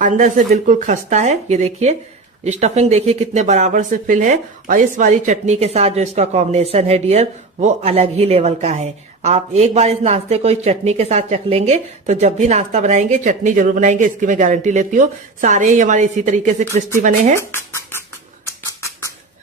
अंदर से बिल्कुल खस्ता है। ये देखिए स्टफिंग देखिए कितने बराबर से फिल है, और इस वाली चटनी के साथ जो इसका कॉम्बिनेशन है डियर वो अलग ही लेवल का है। आप एक बार इस नाश्ते को इस चटनी के साथ चख लेंगे तो जब भी नाश्ता बनाएंगे चटनी जरूर बनाएंगे, इसकी मैं गारंटी लेती हूँ। सारे ही हमारे इसी तरीके से क्रिस्पी बने हैं,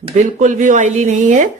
बिल्कुल भी ऑयली नहीं है,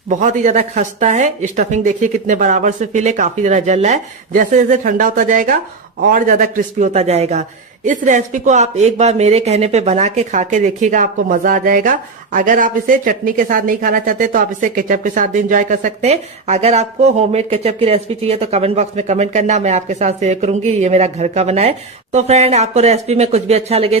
बहुत ही ज्यादा खस्ता है। स्टफिंग देखिए कितने बराबर से फिल है, काफी ज्यादा जल रहा है। जैसे जैसे ठंडा होता जाएगा और ज्यादा क्रिस्पी होता जाएगा। इस रेसिपी को आप एक बार मेरे कहने पे बना के खा के देखिएगा, आपको मजा आ जाएगा। अगर आप इसे चटनी के साथ नहीं खाना चाहते तो आप इसे केचप के साथ भी एंजॉय कर सकते हैं। अगर आपको होममेड केचप की रेसिपी चाहिए तो कमेंट बॉक्स में कमेंट करना, मैं आपके साथ शेयर करूंगी। ये मेरा घर का बना है। तो फ्रेंड आपको रेसिपी में कुछ भी अच्छा लगे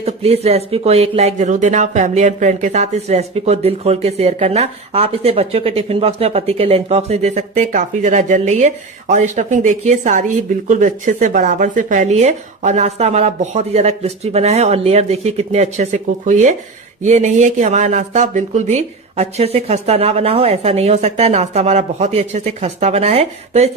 तो प्लीज रेसिपी को एक लाइक जरूर देना, फैमिली एंड फ्रेंड के साथ इस रेसिपी को दिल खोल के शेयर करना। आप इसे बच्चों के टिफिन बॉक्स में, पति के लंच बॉक्स में दे सकते हैं, काफी जरा जल रही है। और स्टफिंग देखिए सारी ही बिल्कुल अच्छे से बराबर से फैली है, और नाश्ता हमारा बहुत ही ज्यादा क्रिस्पी बना है, और लेयर देखिए कितने अच्छे से कुक हुई है। ये नहीं है कि हमारा नाश्ता बिल्कुल भी अच्छे से खस्ता ना बना हो, ऐसा नहीं हो सकता है। नाश्ता हमारा बहुत ही अच्छे से खस्ता बना है। तो इस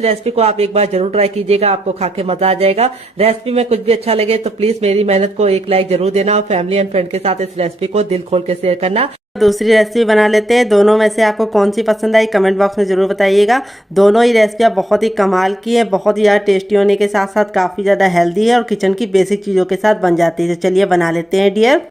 रेसिपी को आप एक बार जरूर ट्राई कीजिएगा, आपको खा के मजा आ जाएगा। रेसिपी में कुछ भी अच्छा लगे तो प्लीज मेरी मेहनत को एक लाइक जरूर देना, और फैमिली एंड फ्रेंड के साथ इस रेसिपी को दिल खोल के शेयर करना। दूसरी रेसिपी बना लेते हैं। दोनों में से आपको कौन सी पसंद आई कमेंट बॉक्स में जरूर बताइएगा। दोनों ही रेसिपियां बहुत ही कमाल की है, बहुत ही ज्यादा टेस्टी होने के साथ साथ काफी ज्यादा हेल्दी है, और किचन की बेसिक चीजों के साथ बन जाती है। तो चलिए बना लेते हैं डियर।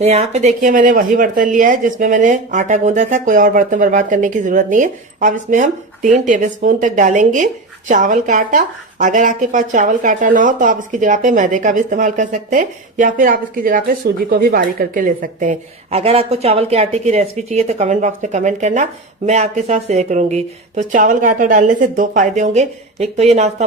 तो यहाँ पे देखिए मैंने वही बर्तन लिया है जिसमें मैंने आटा गूंदा था, कोई और बर्तन बर्बाद करने की जरूरत नहीं है। अब इसमें हम 3 टेबलस्पून तक डालेंगे चावल का आटा। अगर आपके पास चावल का आटा ना हो तो आप इसकी जगह पे मैदे का भी इस्तेमाल कर सकते हैं, या फिर आप इसकी जगह पे सूजी को भी बारीक करके ले सकते हैं। अगर आपको चावल के आटे की रेसिपी चाहिए तो कमेंट बॉक्स में कमेंट करना, मैं आपके साथ शेयर करूंगी। तो चावल का आटा डालने से 2 फायदे होंगे। एक तो ये नाश्ता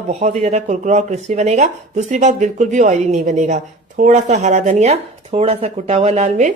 बहुत ही ज्यादा कुरकुरा और क्रिस्पी बनेगा, दूसरी बात बिल्कुल भी ऑयली नहीं बनेगा। थोड़ा सा हरा धनिया, थोड़ा सा कुटा हुआ लाल मिर्च,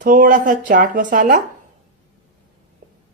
थोड़ा सा चाट मसाला,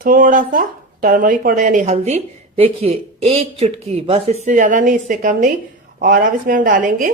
थोड़ा सा टर्मरिक पाउडर यानी हल्दी, देखिए 1 चुटकी, बस इससे ज्यादा नहीं, इससे कम नहीं। और अब इसमें हम डालेंगे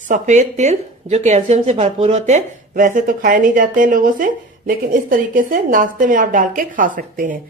सफेद तिल जो कैल्शियम से भरपूर होते हैं। वैसे तो खाए नहीं जाते हैं लोगों से, लेकिन इस तरीके से नाश्ते में आप डाल के खा सकते हैं।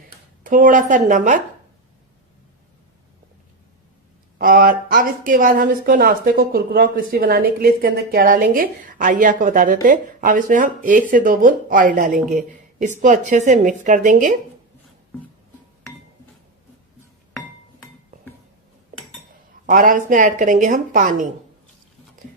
थोड़ा सा नमक, और अब इसके बाद हम इसको नाश्ते को कुरकुरा और क्रिस्पी बनाने के लिए इसके अंदर क्या डालेंगे आइए आपको बता देते हैं। अब इसमें हम 1 से 2 बूंद ऑयल डालेंगे, इसको अच्छे से मिक्स कर देंगे। और अब इसमें ऐड करेंगे हम पानी।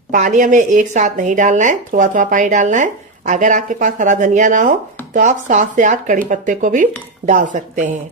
पानी हमें एक साथ नहीं डालना है, थोड़ा थोड़ा पानी डालना है। अगर आपके पास हरा धनिया ना हो तो आप 7 से 8 कड़ी पत्ते को भी डाल सकते हैं।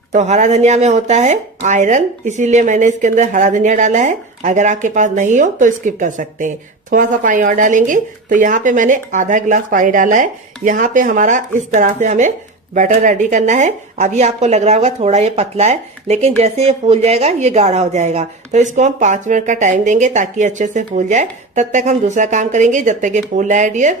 तो हरा धनिया में होता है आयरन, इसीलिए मैंने इसके अंदर हरा धनिया डाला है। अगर आपके पास नहीं हो तो स्किप कर सकते हैं। थोड़ा सा पानी और डालेंगे। तो यहाँ पे मैंने आधा गिलास पानी डाला है। यहाँ पे हमारा इस तरह से हमें बैटर रेडी करना है। अभी आपको लग रहा होगा थोड़ा ये पतला है, लेकिन जैसे ये फूल जाएगा ये गाढ़ा हो जाएगा। तो इसको हम 5 मिनट का टाइम देंगे ताकि अच्छे से फूल जाए। तब तक हम दूसरा काम करेंगे जब तक ये फूल रहा है डियर।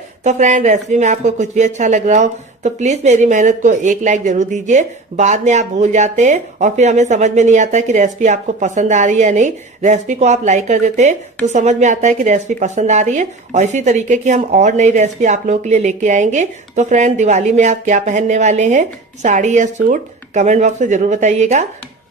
तो फ्रेंड, रेसिपी में आपको कुछ भी अच्छा लग रहा हो तो प्लीज मेरी मेहनत को एक लाइक जरूर दीजिए। बाद में आप भूल जाते हैं और फिर हमें समझ में नहीं आता कि रेसिपी आपको पसंद आ रही है या नहीं। रेसिपी को आप लाइक कर देते हैं तो समझ में आता है कि रेसिपी पसंद आ रही है। और इसी तरीके की हम और नई रेसिपी आप लोगों के लिए लेके आएंगे। तो फ्रेंड, दिवाली में आप क्या पहनने वाले हैं, साड़ी या सूट, कमेंट बॉक्स में जरूर बताइएगा।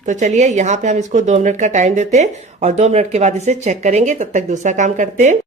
तो चलिए यहाँ पे हम इसको 2 मिनट का टाइम देते हैं और 2 मिनट के बाद इसे चेक करेंगे। तब तक दूसरा काम करते हैं।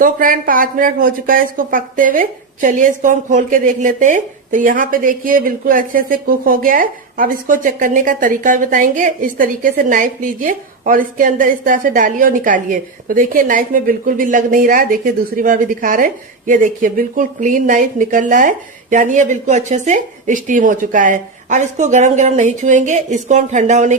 तो फ्रेंड, 5 मिनट हो चुका है इसको पकते हुए। चलिए इसको हम खोल के देख लेते हैं। तो यहाँ पे देखिए बिल्कुल अच्छे से कुक हो गया है। अब इसको चेक करने का तरीका बताएंगे। इस तरीके से नाइफ लीजिए और इसके अंदर इस तरह से डालिए और निकालिए। तो देखिए नाइफ में बिल्कुल भी लग नहीं रहा है। देखिए दूसरी बार भी दिखा रहे हैं, ये देखिए बिल्कुल क्लीन नाइफ निकल रहा है, यानी ये बिल्कुल अच्छे से स्टीम हो चुका है। अब इसको गरम गरम नहीं छुएंगे, इसको हम ठंडा होने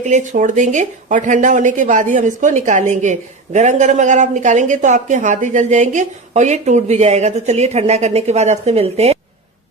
के लिए छोड़ देंगे और ठंडा होने के बाद ही हम इसको निकालेंगे। गरम गरम अगर आप निकालेंगे तो आपके हाथ ही जल जाएंगे और ये टूट भी जाएगा। तो चलिए ठंडा करने के बाद आपसे मिलते हैं।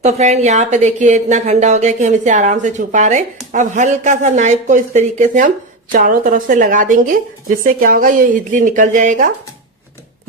तो फ्रेंड, यहाँ पे देखिए इतना ठंडा हो गया कि हम इसे आराम से छू पा रहे हैं। अब हल्का सा नाइफ को इस तरीके से हम चारों तरफ से लगा देंगे, जिससे क्या होगा ये इजली निकल जाएगा।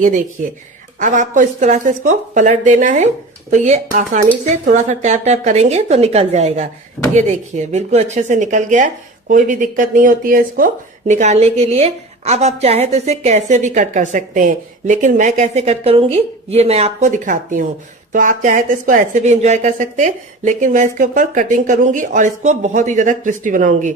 ये देखिए, अब आपको इस तरह से इसको पलट देना है। तो ये आसानी से थोड़ा सा टैप टैप करेंगे तो निकल जाएगा। ये देखिए बिल्कुल अच्छे से निकल गया, कोई भी दिक्कत नहीं होती है इसको निकालने के लिए। अब आप चाहे तो इसे कैसे भी कट कर सकते हैं, लेकिन मैं कैसे कट करूंगी ये मैं आपको दिखाती हूँ। तो आप चाहे तो इसको ऐसे भी एंजॉय कर सकते हैं, लेकिन मैं इसके ऊपर कटिंग करूंगी और इसको बहुत ही ज्यादा क्रिस्पी बनाऊंगी।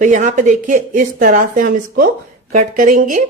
तो यहाँ पे देखिए इस तरह से हम इसको कट करेंगे।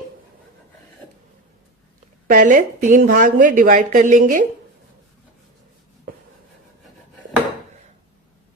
पहले 3 भाग में डिवाइड कर लेंगे।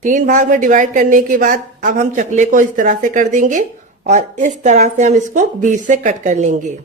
3 भाग में डिवाइड करने के बाद अब हम चकले को इस तरह से कर देंगे और इस तरह से हम इसको बीच से कट कर लेंगे।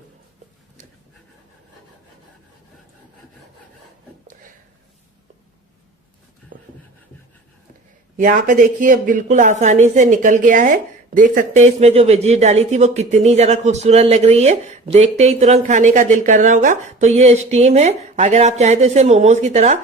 यहाँ पे देखिए बिल्कुल आसानी से निकल गया है। देख सकते हैं इसमें जो वेजीज डाली थी वो कितनी ज्यादा खूबसूरत लग रही है। देखते ही तुरंत खाने का दिल कर रहा होगा। तो ये स्टीम है। अगर आप चाहें तो इसे मोमोज की तरह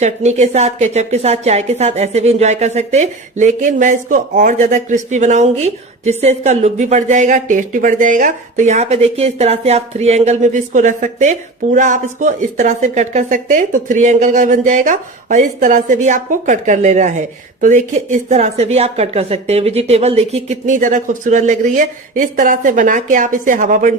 चटनी के साथ, केचप के साथ, चाय के साथ ऐसे भी एंजॉय कर सकते हैं, लेकिन मैं इसको और ज्यादा क्रिस्पी बनाऊंगी, जिससे इसका लुक भी बढ़ जाएगा, टेस्ट भी बढ़ जाएगा। तो यहाँ पे देखिए इस तरह से आप 3 एंगल में भी इसको रख सकते हैं। पूरा आप इसको इस तरह से कट कर सकते हैं तो 3 एंगल का बन जाएगा। और इस तरह से भी आपको कट कर लेना है। तो देखिए इस तरह से भी आप कट कर सकते हैं। वेजिटेबल देखिए कितनी ज्यादा खूबसूरत लग रही है। इस तरह से बना के आप इसे हवाबंद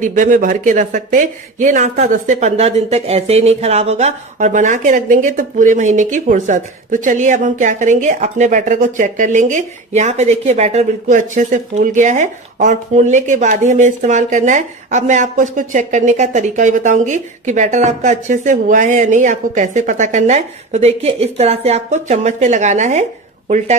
डिब्बे में भर के रख सकते हैं। ये नाश्ता 10 से 15 दिन तक ऐसे ही नहीं खराब होगा और बना के रख देंगे तो पूरे महीने की फुर्सत। तो चलिए अब हम क्या करेंगे, अपने बैटर को चेक कर लेंगे। यहाँ पे देखिए बैटर बिल्कुल अच्छे से फूल गया है और फूलने के बाद ही हमें इस्तेमाल करना है। अब मैं आपको इसको चेक करने का तरीका भी बताऊंगी कि बैटर आपका अच्छे से हुआ है या नहीं, आपको कैसे पता करना है। तो देखिए इस तरह से आपको चम्मच पे लगाना है, उल्टा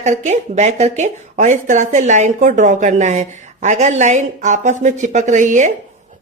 करके, बैक करके, और इस तरह से लाइन को ड्रॉ करना है। अगर लाइन आपस में चिपक रही है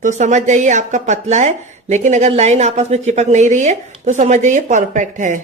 तो समझ जाइए आपका पतला है, लेकिन अगर लाइन आपस में चिपक नहीं रही है तो समझ जाइए परफेक्ट है।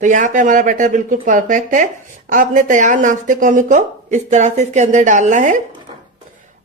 तो यहाँ पे हमारा बैटर बिल्कुल परफेक्ट है। अब अपने तैयार नाश्ते को हमको इस तरह से इसके अंदर डालना है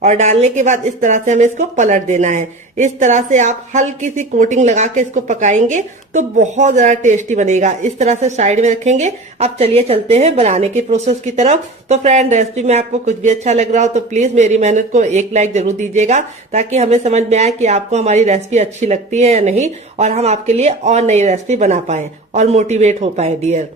और डालने के बाद इस तरह से हमें इसको पलट देना है। इस तरह से आप हल्की सी कोटिंग लगा के इसको पकाएंगे तो बहुत ज्यादा टेस्टी बनेगा। इस तरह से साइड में रखेंगे। अब चलिए चलते हैं बनाने की प्रोसेस की तरफ। तो फ्रेंड, रेसिपी में आपको कुछ भी अच्छा लग रहा हो तो प्लीज मेरी मेहनत को एक लाइक जरूर दीजिएगा, ताकि हमें समझ में आए कि आपको हमारी रेसिपी अच्छी लगती है या नहीं, और हम आपके लिए और नई रेसिपी बना पाए और मोटिवेट हो पाए डियर।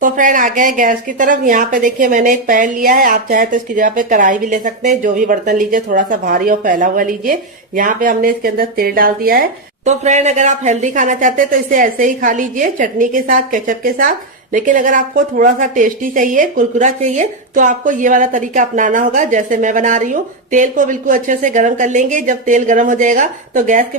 तो फ्रेंड आ गए गैस की तरफ। यहाँ पे देखिए मैंने एक पैन लिया है। आप चाहे तो इसकी जगह पे कढ़ाई भी ले सकते हैं। जो भी बर्तन लीजिए थोड़ा सा भारी और फैला हुआ लीजिए। यहाँ पे हमने इसके अंदर तेल डाल दिया है। तो फ्रेंड, अगर आप हेल्दी खाना चाहते हैं तो इसे ऐसे ही खा लीजिए, चटनी के साथ, केचप के साथ। लेकिन अगर आपको थोड़ा सा टेस्टी चाहिए, कुरकुरा चाहिए, तो आपको ये वाला तरीका अपनाना होगा जैसे मैं बना रही हूँ। तेल को बिल्कुल अच्छे से गर्म कर लेंगे। जब तेल गर्म हो जाएगा तो गैस के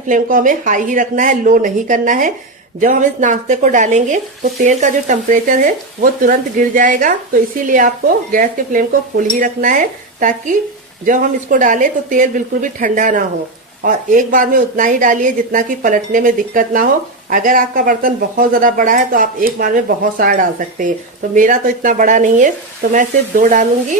फ्लेम को हमें हाई ही रखना है, लो नहीं करना है। जब हम इस नाश्ते को डालेंगे तो तेल का जो टेम्परेचर है वो तुरंत गिर जाएगा, तो इसीलिए आपको गैस के फ्लेम को फुल ही रखना है, ताकि जब हम इसको डालें तो तेल बिल्कुल भी ठंडा ना हो। और एक बार में उतना ही डालिए जितना कि पलटने में दिक्कत ना हो। अगर आपका बर्तन बहुत ज्यादा बड़ा है तो आप एक बार में बहुत सारा डाल सकते हैं। तो मेरा तो इतना बड़ा नहीं है, तो मैं सिर्फ 2 डालूंगी।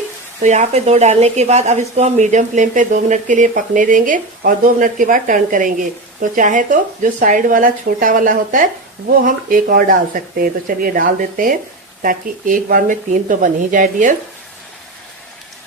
तो यहाँ पे 2 डालने के बाद अब इसको हम मीडियम फ्लेम पे 2 मिनट के लिए पकने देंगे और 2 मिनट के बाद टर्न करेंगे। तो चाहे तो जो साइड वाला छोटा वाला होता है वो हम एक और डाल सकते हैं। तो चलिए डाल देते हैं, ताकि एक बार में 3 तो बन ही जाए डियर।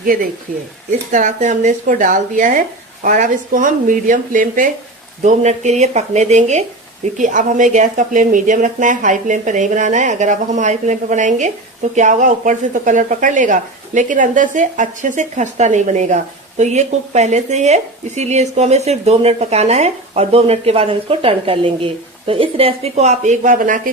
ये देखिए इस तरह से हमने इसको डाल दिया है और अब इसको हम मीडियम फ्लेम पे 2 मिनट के लिए पकने देंगे, क्योंकि अब हमें गैस का फ्लेम मीडियम रखना है, हाई फ्लेम पे नहीं बनाना है। अगर अब हम हाई फ्लेम पे बनाएंगे तो क्या होगा, ऊपर से तो कलर पकड़ लेगा लेकिन अंदर से अच्छे से खस्ता नहीं बनेगा। तो ये कुक पहले से ही है, इसीलिए इसको हमें सिर्फ 2 मिनट पकाना है और 2 मिनट के बाद हम इसको टर्न कर लेंगे। तो इस रेसिपी को आप एक बार बना के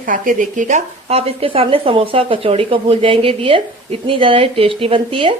खा के देखिएगा, आप इसके सामने समोसा और कचौड़ी को भूल जाएंगे डियर, इतनी ज्यादा टेस्टी बनती है।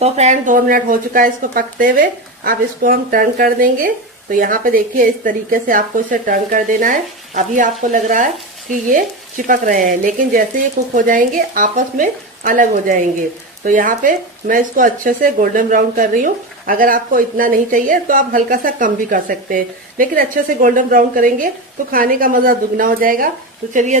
तो फ्रेंड 2 मिनट हो चुका है इसको पकते हुए, अब इसको हम टर्न कर देंगे। तो यहाँ पे देखिए इस तरीके से आपको इसे टर्न कर देना है। अभी आपको लग रहा है कि ये चिपक रहे हैं, लेकिन जैसे ये कुक हो जाएंगे आपस में अलग हो जाएंगे। तो यहाँ पे मैं इसको अच्छे से गोल्डन ब्राउन कर रही हूँ। अगर आपको इतना नहीं चाहिए तो आप हल्का सा कम भी कर सकते हैं, लेकिन अच्छे से गोल्डन ब्राउन करेंगे तो खाने का मजा दुगना हो जाएगा। तो चलिए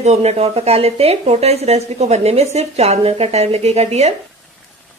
2 मिनट और पका लेते हैं। टोटल इस रेसिपी को बनने में सिर्फ 4 मिनट का टाइम लगेगा डियर।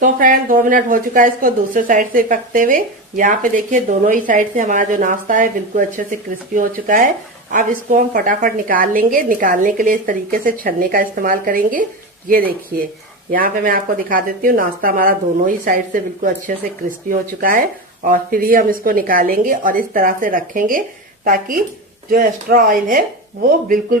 तो फ्रेंड 2 मिनट हो चुका है इसको दूसरे साइड से पकते हुए। यहाँ पे देखिए दोनों ही साइड से हमारा जो नाश्ता है बिल्कुल अच्छे से क्रिस्पी हो चुका है। अब इसको हम फटाफट निकाल लेंगे। निकालने के लिए इस तरीके से छन्ने का इस्तेमाल करेंगे। ये देखिए यहाँ पे मैं आपको दिखा देती हूँ, नाश्ता हमारा दोनों ही साइड से बिल्कुल अच्छे से क्रिस्पी हो चुका है। और फिर ही हम इसको निकालेंगे और इस तरह से रखेंगे ताकि जो एक्स्ट्रा ऑयल है वो बिल्कुल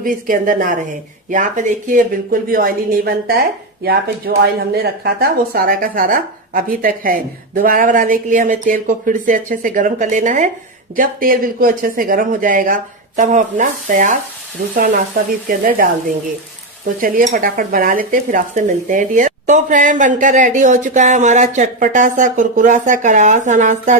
भी इसके अंदर ना रहे। यहाँ पे देखिए बिल्कुल भी ऑयली नहीं बनता है। यहाँ पे जो ऑयल हमने रखा था वो सारा का सारा अभी तक है। दोबारा बनाने के लिए हमें तेल को फिर से अच्छे से गर्म कर लेना है। जब तेल बिल्कुल अच्छे से गर्म हो जाएगा तब हम अपना तैयार दूसरा नाश्ता भी इसके अंदर डाल देंगे। तो चलिए फटाफट बना लेते हैं, फिर आपसे मिलते हैं डियर। तो फ्रेंड बनकर रेडी हो चुका है हमारा चटपटा सा कुरकुरा सा करारा सा नाश्ता।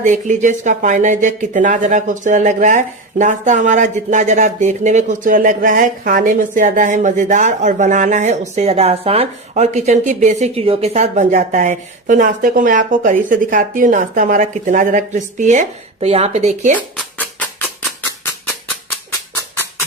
देख लीजिए इसका फाइनल रिजल्ट कितना जरा खूबसूरत लग रहा है। नाश्ता हमारा जितना जरा देखने में खूबसूरत लग रहा है, खाने में उससे ज्यादा है मजेदार और बनाना है उससे ज्यादा आसान और किचन की बेसिक चीजों के साथ बन जाता है। तो नाश्ते को मैं आपको करीब से दिखाती हूँ, नाश्ता हमारा कितना जरा क्रिस्पी है। तो यहाँ पे देखिए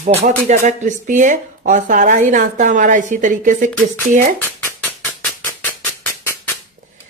बहुत ही ज्यादा क्रिस्पी है और सारा ही नाश्ता हमारा इसी तरीके से क्रिस्पी है।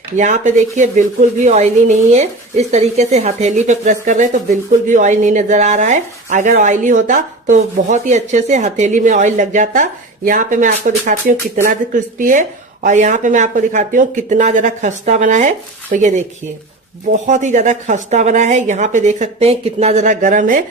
यहाँ पे देखिए बिल्कुल भी ऑयली नहीं है। इस तरीके से हथेली पे प्रेस कर रहे हैं तो बिल्कुल भी ऑयल नहीं नजर आ रहा है। अगर ऑयली होता तो बहुत ही अच्छे से हथेली में ऑयल लग जाता। यहाँ पे मैं आपको दिखाती हूँ कितना क्रिस्पी है और यहाँ पे मैं आपको दिखाती हूँ कितना जरा खस्ता बना है। तो ये देखिए बहुत ही ज्यादा खस्ता बना है। यहाँ पे देख सकते हैं कितना जरा गर्म है।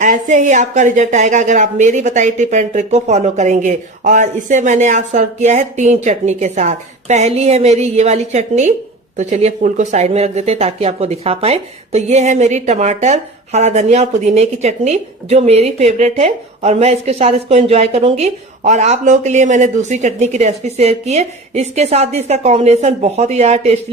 ऐसे ही आपका रिजल्ट आएगा अगर आप मेरी बताई टिप एंड ट्रिक को फॉलो करेंगे। और इसे मैंने आज सर्व किया है 3 चटनी के साथ। पहली है मेरी ये वाली चटनी, तो चलिए फूल को साइड में रख देते हैं ताकि आपको दिखा पाए। तो ये है मेरी टमाटर, हरा धनिया और पुदीने की चटनी जो मेरी फेवरेट है और मैं इसके साथ इसको एंजॉय करूंगी। और आप लोगों के लिए मैंने दूसरी चटनी की रेसिपी शेयर की है, इसके साथ भी इसका कॉम्बिनेशन बहुत ही ज्यादा टेस्टी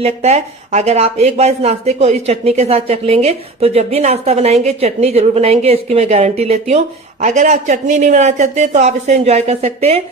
लगता है। अगर आप एक बार इस नाश्ते को इस चटनी के साथ चख लेंगे तो जब भी नाश्ता बनाएंगे चटनी जरूर बनाएंगे, इसकी मैं गारंटी लेती हूँ। अगर आप चटनी नहीं बनाना चाहते तो आप इसे एंजॉय कर सकते हैं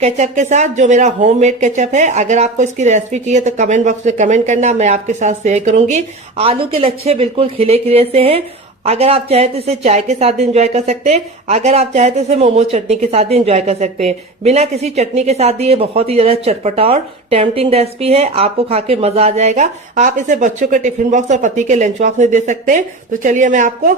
केचप के साथ, जो मेरा होममेड केचप है। अगर आपको इसकी रेसिपी चाहिए तो कमेंट बॉक्स में कमेंट करना, मैं आपके साथ शेयर करूंगी। आलू के लच्छे बिल्कुल खिले खिले से हैं। अगर आप चाहे तो इसे चाय के साथ भी एंजॉय कर सकते हैं, अगर आप चाहे तो इसे मोमोज चटनी के साथ भी एंजॉय कर सकते हैं। बिना किसी चटनी के साथ ये बहुत ही ज्यादा चटपटा और टेम्पटिंग रेसिपी है, आपको खा के मजा आ जाएगा। आप इसे बच्चों के टिफिन बॉक्स और पति के लंच बॉक्स में दे सकते हैं। तो चलिए मैं आपको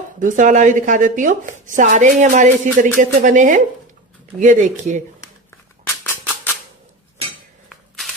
दूसरा वाला भी दिखा देती हूँ। सारे ही हमारे इसी तरीके से बने हैं, ये देखिए,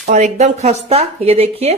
और एकदम खस्ता, ये देखिए,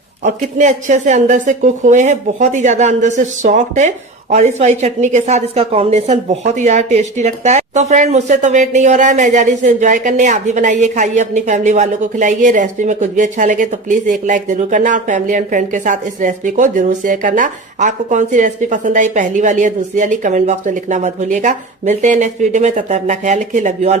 और कितने अच्छे से अंदर से कुक हुए हैं, बहुत ही ज्यादा अंदर से सॉफ्ट है। और इस वाली चटनी के साथ इसका कॉम्बिनेशन बहुत ही ज्यादा टेस्टी लगता है। तो फ्रेंड मुझसे तो वेट नहीं हो रहा है, मैं जा रही हूँ एंजॉय करने। आप भी बनाइए, खाइए, अपनी फैमिली वालों को खिलाइए। रेसिपी में कुछ भी अच्छा लगे तो प्लीज एक लाइक जरूर करना और फैमिली एंड फ्रेंड के साथ इस रेसिपी को जरूर शेयर करना। आपको कौन सी रेसिपी पसंद आई, पहली वाली या दूसरी वाली, कमेंट बॉक्स में लिखना मत भूलिएगा। मिलते हैं नेक्स्ट वीडियो में, तब तक अपना ख्याल रखिए। Love you all,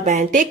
bye, take care.